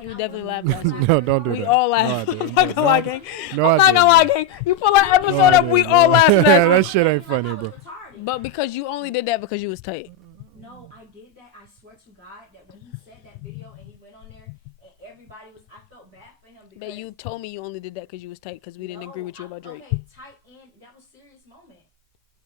You definitely laughed last week. No, don't do that. We all laughed. No, I'm not gonna lie, gang. I'm not gonna lie, gang. You pull that episode up, we all laughed last week. That shit ain't funny, bro. But because you only did that because you was tight. No, I did that. I swear to God that when he said that video and he went on there and everybody was, I felt bad for him. But you told me you only did that because you was tight because we didn't agree with you about Drake. Okay, tight, and that was a serious moment.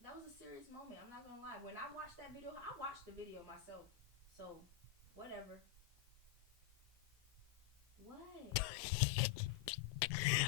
That was a serious moment. I'm not gonna lie. When I watched that video, I watched the video myself. So, whatever. What?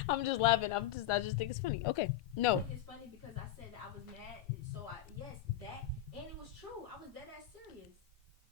I'm just laughing. I just think it's funny. Okay. No. I think it's funny because I said that I was mad. So yes, that, and it was true. I was dead ass serious.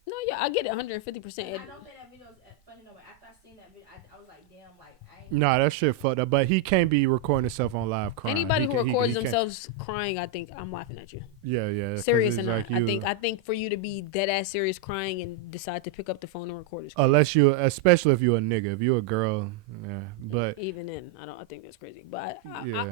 No, yeah, I get it 150%. I don't think that video is funny no way. After I seen that video, I was like, damn, like I ain't. Nah, that shit fucked up. But he can't be recording himself on live crying. Anybody who records themselves crying, I think I'm laughing at you. Yeah. Serious or not, like I think for you to be dead ass serious crying and decide to pick up the phone and record is crazy. Unless you, especially if you're a nigga, if you're a girl, yeah. But even then, I think that's crazy. But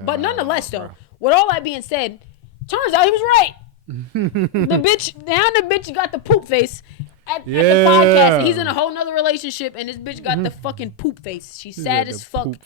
but nonetheless, though, with all that being said, turns out he was right. The bitch got the poop face. At the podcast, he's in a whole nother relationship, and this bitch got the fucking poop face. She's sad as fuck.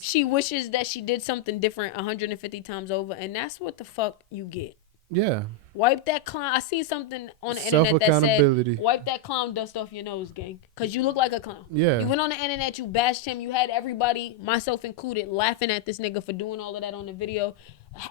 She wishes that she did something different 150 times over, and that's what the fuck you get. Yeah. Wipe that clown. I seen something on the internet that said, "Wipe that clown dust off your nose, gang," because you look like a clown. Yeah. You went on the internet, you bashed him, you had everybody, myself included, laughing at this nigga for doing all of that on the video,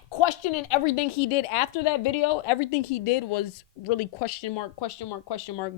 questioning everything he did after that video. Everything he did was really question mark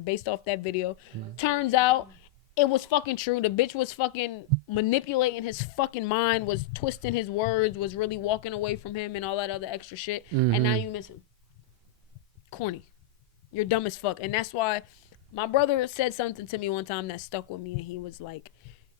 based off that video. Turns out it was fucking true. The bitch was fucking manipulating his fucking mind, was twisting his words, was really walking away from him and all that other extra shit. And now you miss him. Corny. You're dumb as fuck. And that's why my brother said something to me one time that stuck with me, and he was like,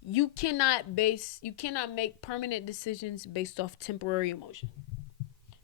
you cannot make permanent decisions based off temporary emotion.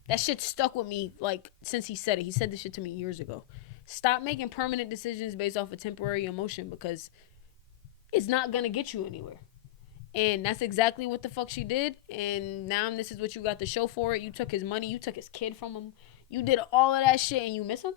That shit stuck with me, like, since he said it. He said this shit to me years ago. Stop making permanent decisions based off of temporary emotion, because it's not gonna get you anywhere. And that's exactly what the fuck she did. And now this is what you got to show for it. You took his money. You took his kid from him. You did all of that shit and you miss him?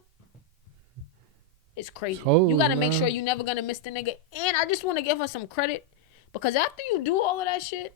It's crazy. You got to make sure you never going to miss the nigga. And I just want to give her some credit, because after you do all of that shit,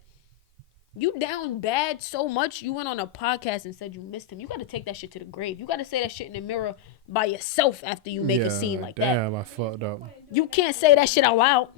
you down bad so much, you went on a podcast and said you missed him. You got to take that shit to the grave. You got to say that shit in the mirror by yourself after you make a scene like that. Damn, I fucked up. You can't say that shit out loud.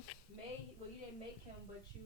Well, you didn't make him, but you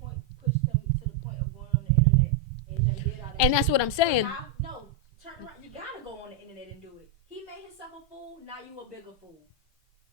pushed him to the point of going on the internet and did all that. And that's what I'm saying. No, turn around. You got to go on the internet and do it. He made himself a fool. Now you a bigger fool.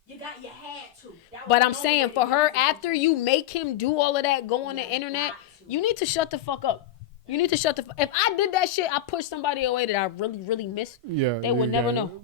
You had to. But I'm saying for her, after you make him do all of that, go on the internet, you need to shut the fuck up. You need to shut the fuck. If I did that shit, I pushed somebody away that I really, really miss. Yeah, they would never know.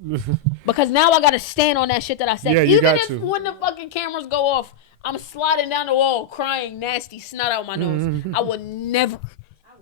Because now I gotta stand on that shit that I said. Yeah, even if when the fucking cameras go off, I'm sliding down the wall, crying, nasty snot out my nose. I would never,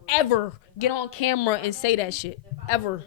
ever get on camera and say that shit. Ever.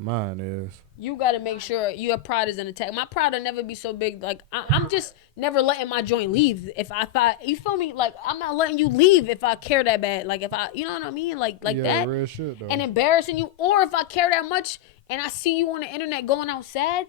Mine is. You gotta make sure your pride is intact. My pride will never be so big. Like I'm just never letting my joint leave. If I you feel me? Like I'm not letting you leave if I care that bad. Like if I, you know what I mean? Like that. Real shit, though. And embarrassing you, or if I care that much and I see you on the internet going out sad,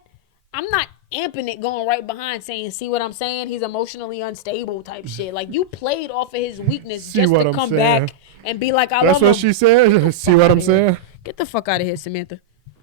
I'm not amping it, going right behind saying, "See what I'm saying? He's emotionally unstable," type shit. Like you played off of his weakness just to come back and be like, "I love him." That's what she said. See what I'm saying? Get the fuck out of here, Samantha.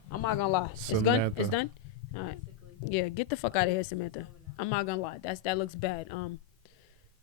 I'm not gonna lie. It's done. Samantha. It's done. All right. Yeah, get the fuck out of here, Samantha. I'm not gonna lie. That looks bad.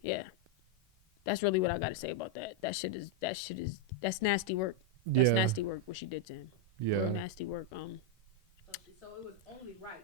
Yeah. That's really what I gotta say about that. That's nasty work. That's nasty work what she did to him. Yeah. Real nasty work. So it was only right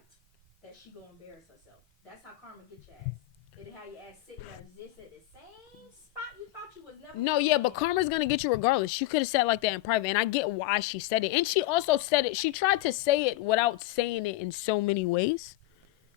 that she go embarrass herself. That's how karma gets your ass. It'll have your ass sitting there just at the same spot you thought you was never. No, yeah, but karma's gonna get you regardless. She could have said like that in private, and I get why she said it. And she also said it. She tried to say it without saying it in so many ways,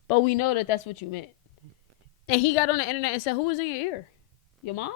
but we know that that's what you meant. And he got on the internet and said, "Who was in your ear? Your mom?"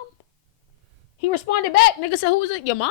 He responded back. Nigga said, "Who was it? Your mom?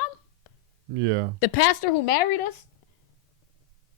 Yeah. The pastor who married us,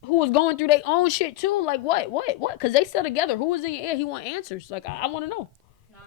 who was going through their own shit too. Like what? Because they still together. Who was in your ear? He want answers. Like I want to know."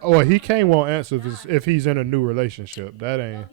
Oh, he can't want answers if he's in a new relationship. That ain't.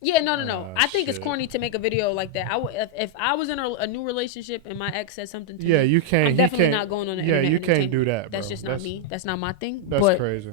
Yeah, no. I think it's shit. corny to make a video like that. If I was in a new relationship and my ex said something to me, You can't. I'm definitely not going on the internet. You can't do that, bro. That's just not me. That's not my thing. That's but, crazy.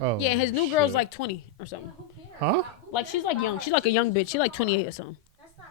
Oh, yeah, his new girl's like 20 or something. Huh? Like she's like young. She's like a young bitch. She's like 28 or something.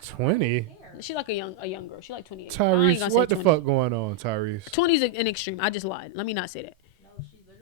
20. She's like a young girl. She's like 28. Tyrese, what the fuck going on, Tyrese? 20 is an extreme. I just lied. Let me not say that.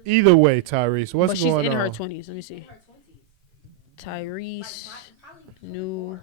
Either way, Tyrese, what's But she's going in on? her 20s. Let me see. Tyrese, new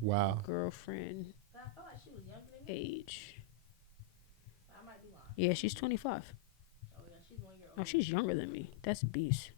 Wow. girlfriend, age. Yeah, she's 25. Oh, she's younger than me. That's beast.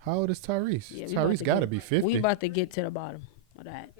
How old is Tyrese? Yeah, we about Tyrese to got to get- be 50. We about to get to the bottom of that.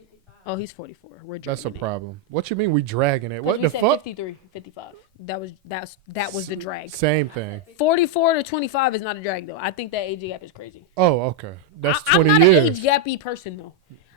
Oh, he's 44. We're That's a dragging it. problem. What you mean we dragging it? 'Cause What we the said fuck? 53, 55. That was the drag. Same thing. 44 to 25 is not a drag though. I think that age gap is crazy. Oh, okay. That's I'm 20 not years. an age gappy person though.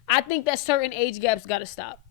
I think that certain age gaps got to stop.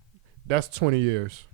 That's 20 years.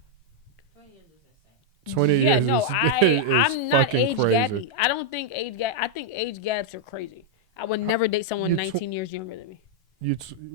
20 Yeah, years no, is I'm not fucking age crazy. gappy. I don't think I think age gaps are crazy. I would never date someone you 19 years younger than me.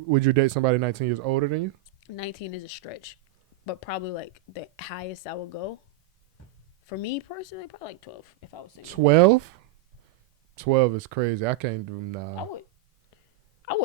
Would you date somebody 19 years older than you? 19 is a stretch, but probably like the highest I would go. For me personally, probably like 12 if I was single. 12? 12 is crazy. I can't do nah. I would.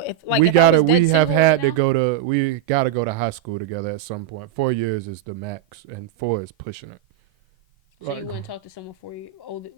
If, like, we if I was dead we have single had right to now- go to we gotta go to high school together at some point. 4 years is the max, and 4 is pushing it. So you wouldn't talk to someone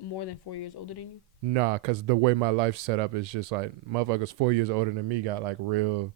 more than 4 years older than you? Nah, cause the way my life's set up is just like motherfuckers 4 years older than me got like real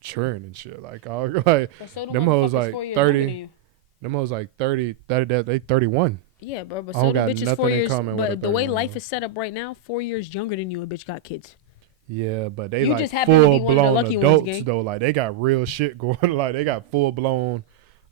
churn and shit. Like, all, like But so do them hoes motherfuckers like 4 years younger than 30. you. Them hoes like 30. They 31. Yeah, bro. But I so don't do got bitches 4 nothing in years. common with a But the way 31 life year-old. is set up right now, 4 years younger than you, a bitch got kids. Yeah, but they You like just happen to be full one of the blown lucky ones, adults gang. though. Like they got real shit going. Like they got full blown.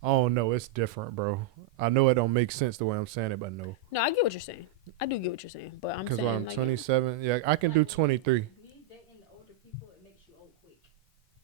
I don't know. It's different, bro. I know it don't make sense the way I'm saying it, but no. No, I get what you're saying. I do get what you're saying. But I'm Because saying when I'm like, 27, yeah, I can do 23. Me dating older people, it makes you old quick.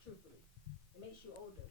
Truthfully, it makes you older.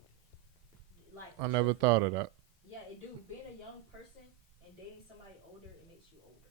Like I never thought of that. yeah, it do. Being a young person and dating somebody older, it makes you older.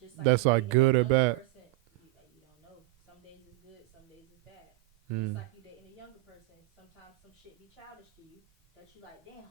Just That's like dating a good or younger bad? person, you don't know. Some days is good, some days is bad. Mm. It's like you dating a younger person. Sometimes some shit be childish to you that you like, damn,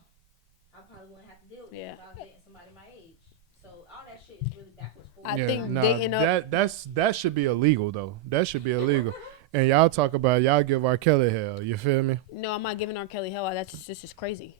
I probably wouldn't have to deal with Yeah. this if I was dating somebody my age. So all that shit is really backwards forward. I think nah, dating up- that should be illegal though. That should be illegal. And y'all talk about y'all give R. Kelly hell. You feel me? No, I'm not giving R. Kelly hell. This is crazy.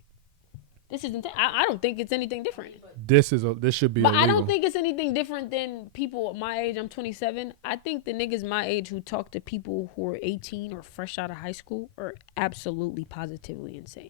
This isn't. I don't think it's anything different. This should be But illegal. I don't think it's anything different than people my age. I'm 27. I think the niggas my age who talk to people who are 18 or fresh out of high school are absolutely positively insane.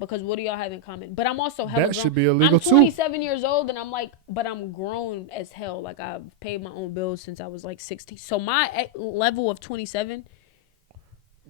Because what do y'all have in common? But I'm also hella That grown. should be illegal I'm too. 27 years old and I'm like, but I'm grown as hell. Like I've paid my own bills since I was like 16. So my level of 27.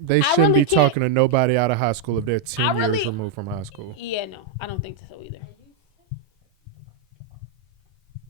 They I shouldn't really be can't- talking to nobody out of high school if they're 10 I years really- removed from high school. Yeah, no, I don't think so either.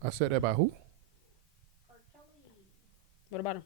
I said that about who? R. Kelly, What about him?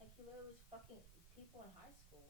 like he literally was fucking people in high school.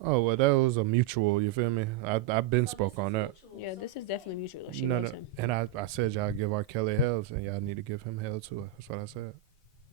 Oh, well, that was a mutual. You feel me? I've been spoke on that. Yeah, this is definitely mutual. She No, loves no. him. And I said y'all give R. Kelly hell, and y'all need to give him hell too. That's what I said.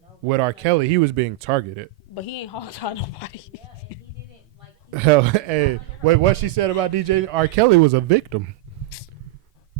No, With R. Kelly, he was being targeted. But he ain't hog on nobody. yeah, and he didn't like. He Hell, hey, wait, what she said about DJ? R. Kelly was a victim.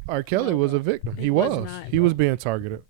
R. Kelly was a victim. He was was. not, He bro. was being targeted.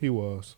He was.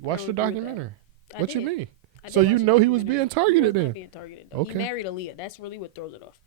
Watch don't the agree with that. documentary. I What you did. mean? So you know he was being targeted then. Being targeted. Though. Okay. He married Aaliyah. That's really what throws it off.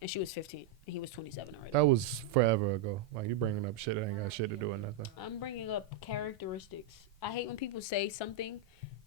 And she was 15, and he was 27 already. That was forever ago. Like, you bringing up shit that ain't got shit to do with nothing. I'm bringing up characteristics. I hate when people say something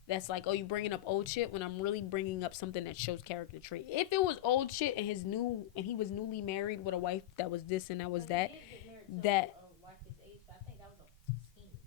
that's like, oh, you bringing up old shit, when I'm really bringing up something that shows character trait. If it was old shit and he was newly married with a wife that was this and that was that.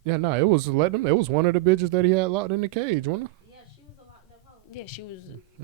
Yeah, no, it was It was one of the bitches that he had locked in the cage, wasn't it? Yeah, she was a locked up hoe. Yeah, she was.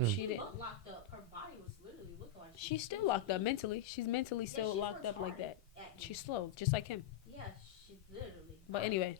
She didn't. Locked up. Her body was literally looking like She's still locked up mentally. She's mentally still she's locked up like that. acting. She's slow, just like him. Yeah, she's literally. But anyway,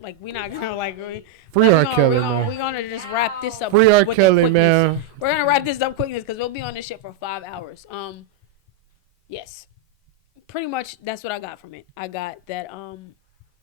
like we're not gonna like Free R. Kelly, we're man. gonna just wrap this up. Free R. with the Kelly, quickness. man. We're gonna wrap this up quickness because we'll be on this shit for 5 hours. Yes, pretty much that's what I got from it. I got that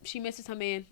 she misses her man.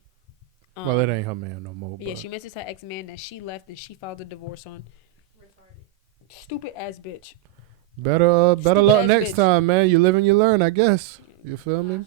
Well, it ain't her man no more. Yeah, she misses her ex-man that she left and she filed a divorce on. Retarded. Stupid ass bitch. Better luck next bitch. time, man. You live and you learn, I guess. You feel me? Nah,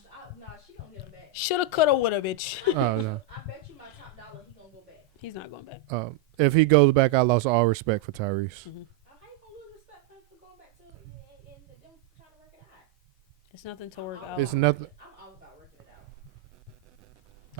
she gonna get him back. Shoulda, coulda, woulda, bitch. Oh, no. I bet you my top dollar he gonna go back. He's not going back. If he goes back, I lost all respect for Tyrese. Mm-hmm. How you gonna lose respect for him for going back to and them trying to work it out? It's nothing to work out. It's nothing. I'm all about working it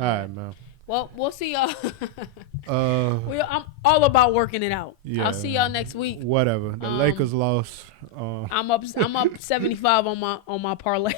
out. All right, man. Well, we'll see y'all. Uh, I'm all about working it out. Yeah. I'll see y'all next week. Whatever. The Lakers lost. I'm up 75 on my parlay.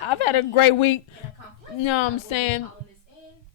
I've had a great week. You know what I'm saying?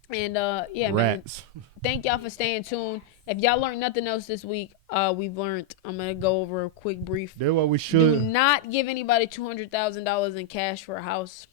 And yeah, Rats. man. Thank y'all for staying tuned. If y'all learned nothing else this week, we've learned. I'm gonna go over a quick brief. Did what we Do should. not give anybody $200,000 in cash for a house.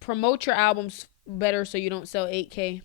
Promote your albums better so you don't sell 8K.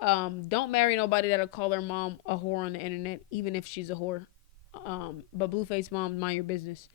Don't marry nobody that'll call their mom a whore on the internet, even if she's a whore. But Blueface mom, mind your business.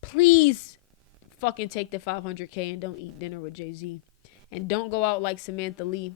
Please fucking take the $500K and don't eat dinner with Jay-Z. And don't go out like Samantha Lee.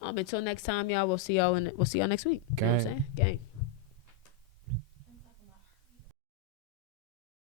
Until next time, y'all, we'll see y'all next week. You know what I'm saying? Gang.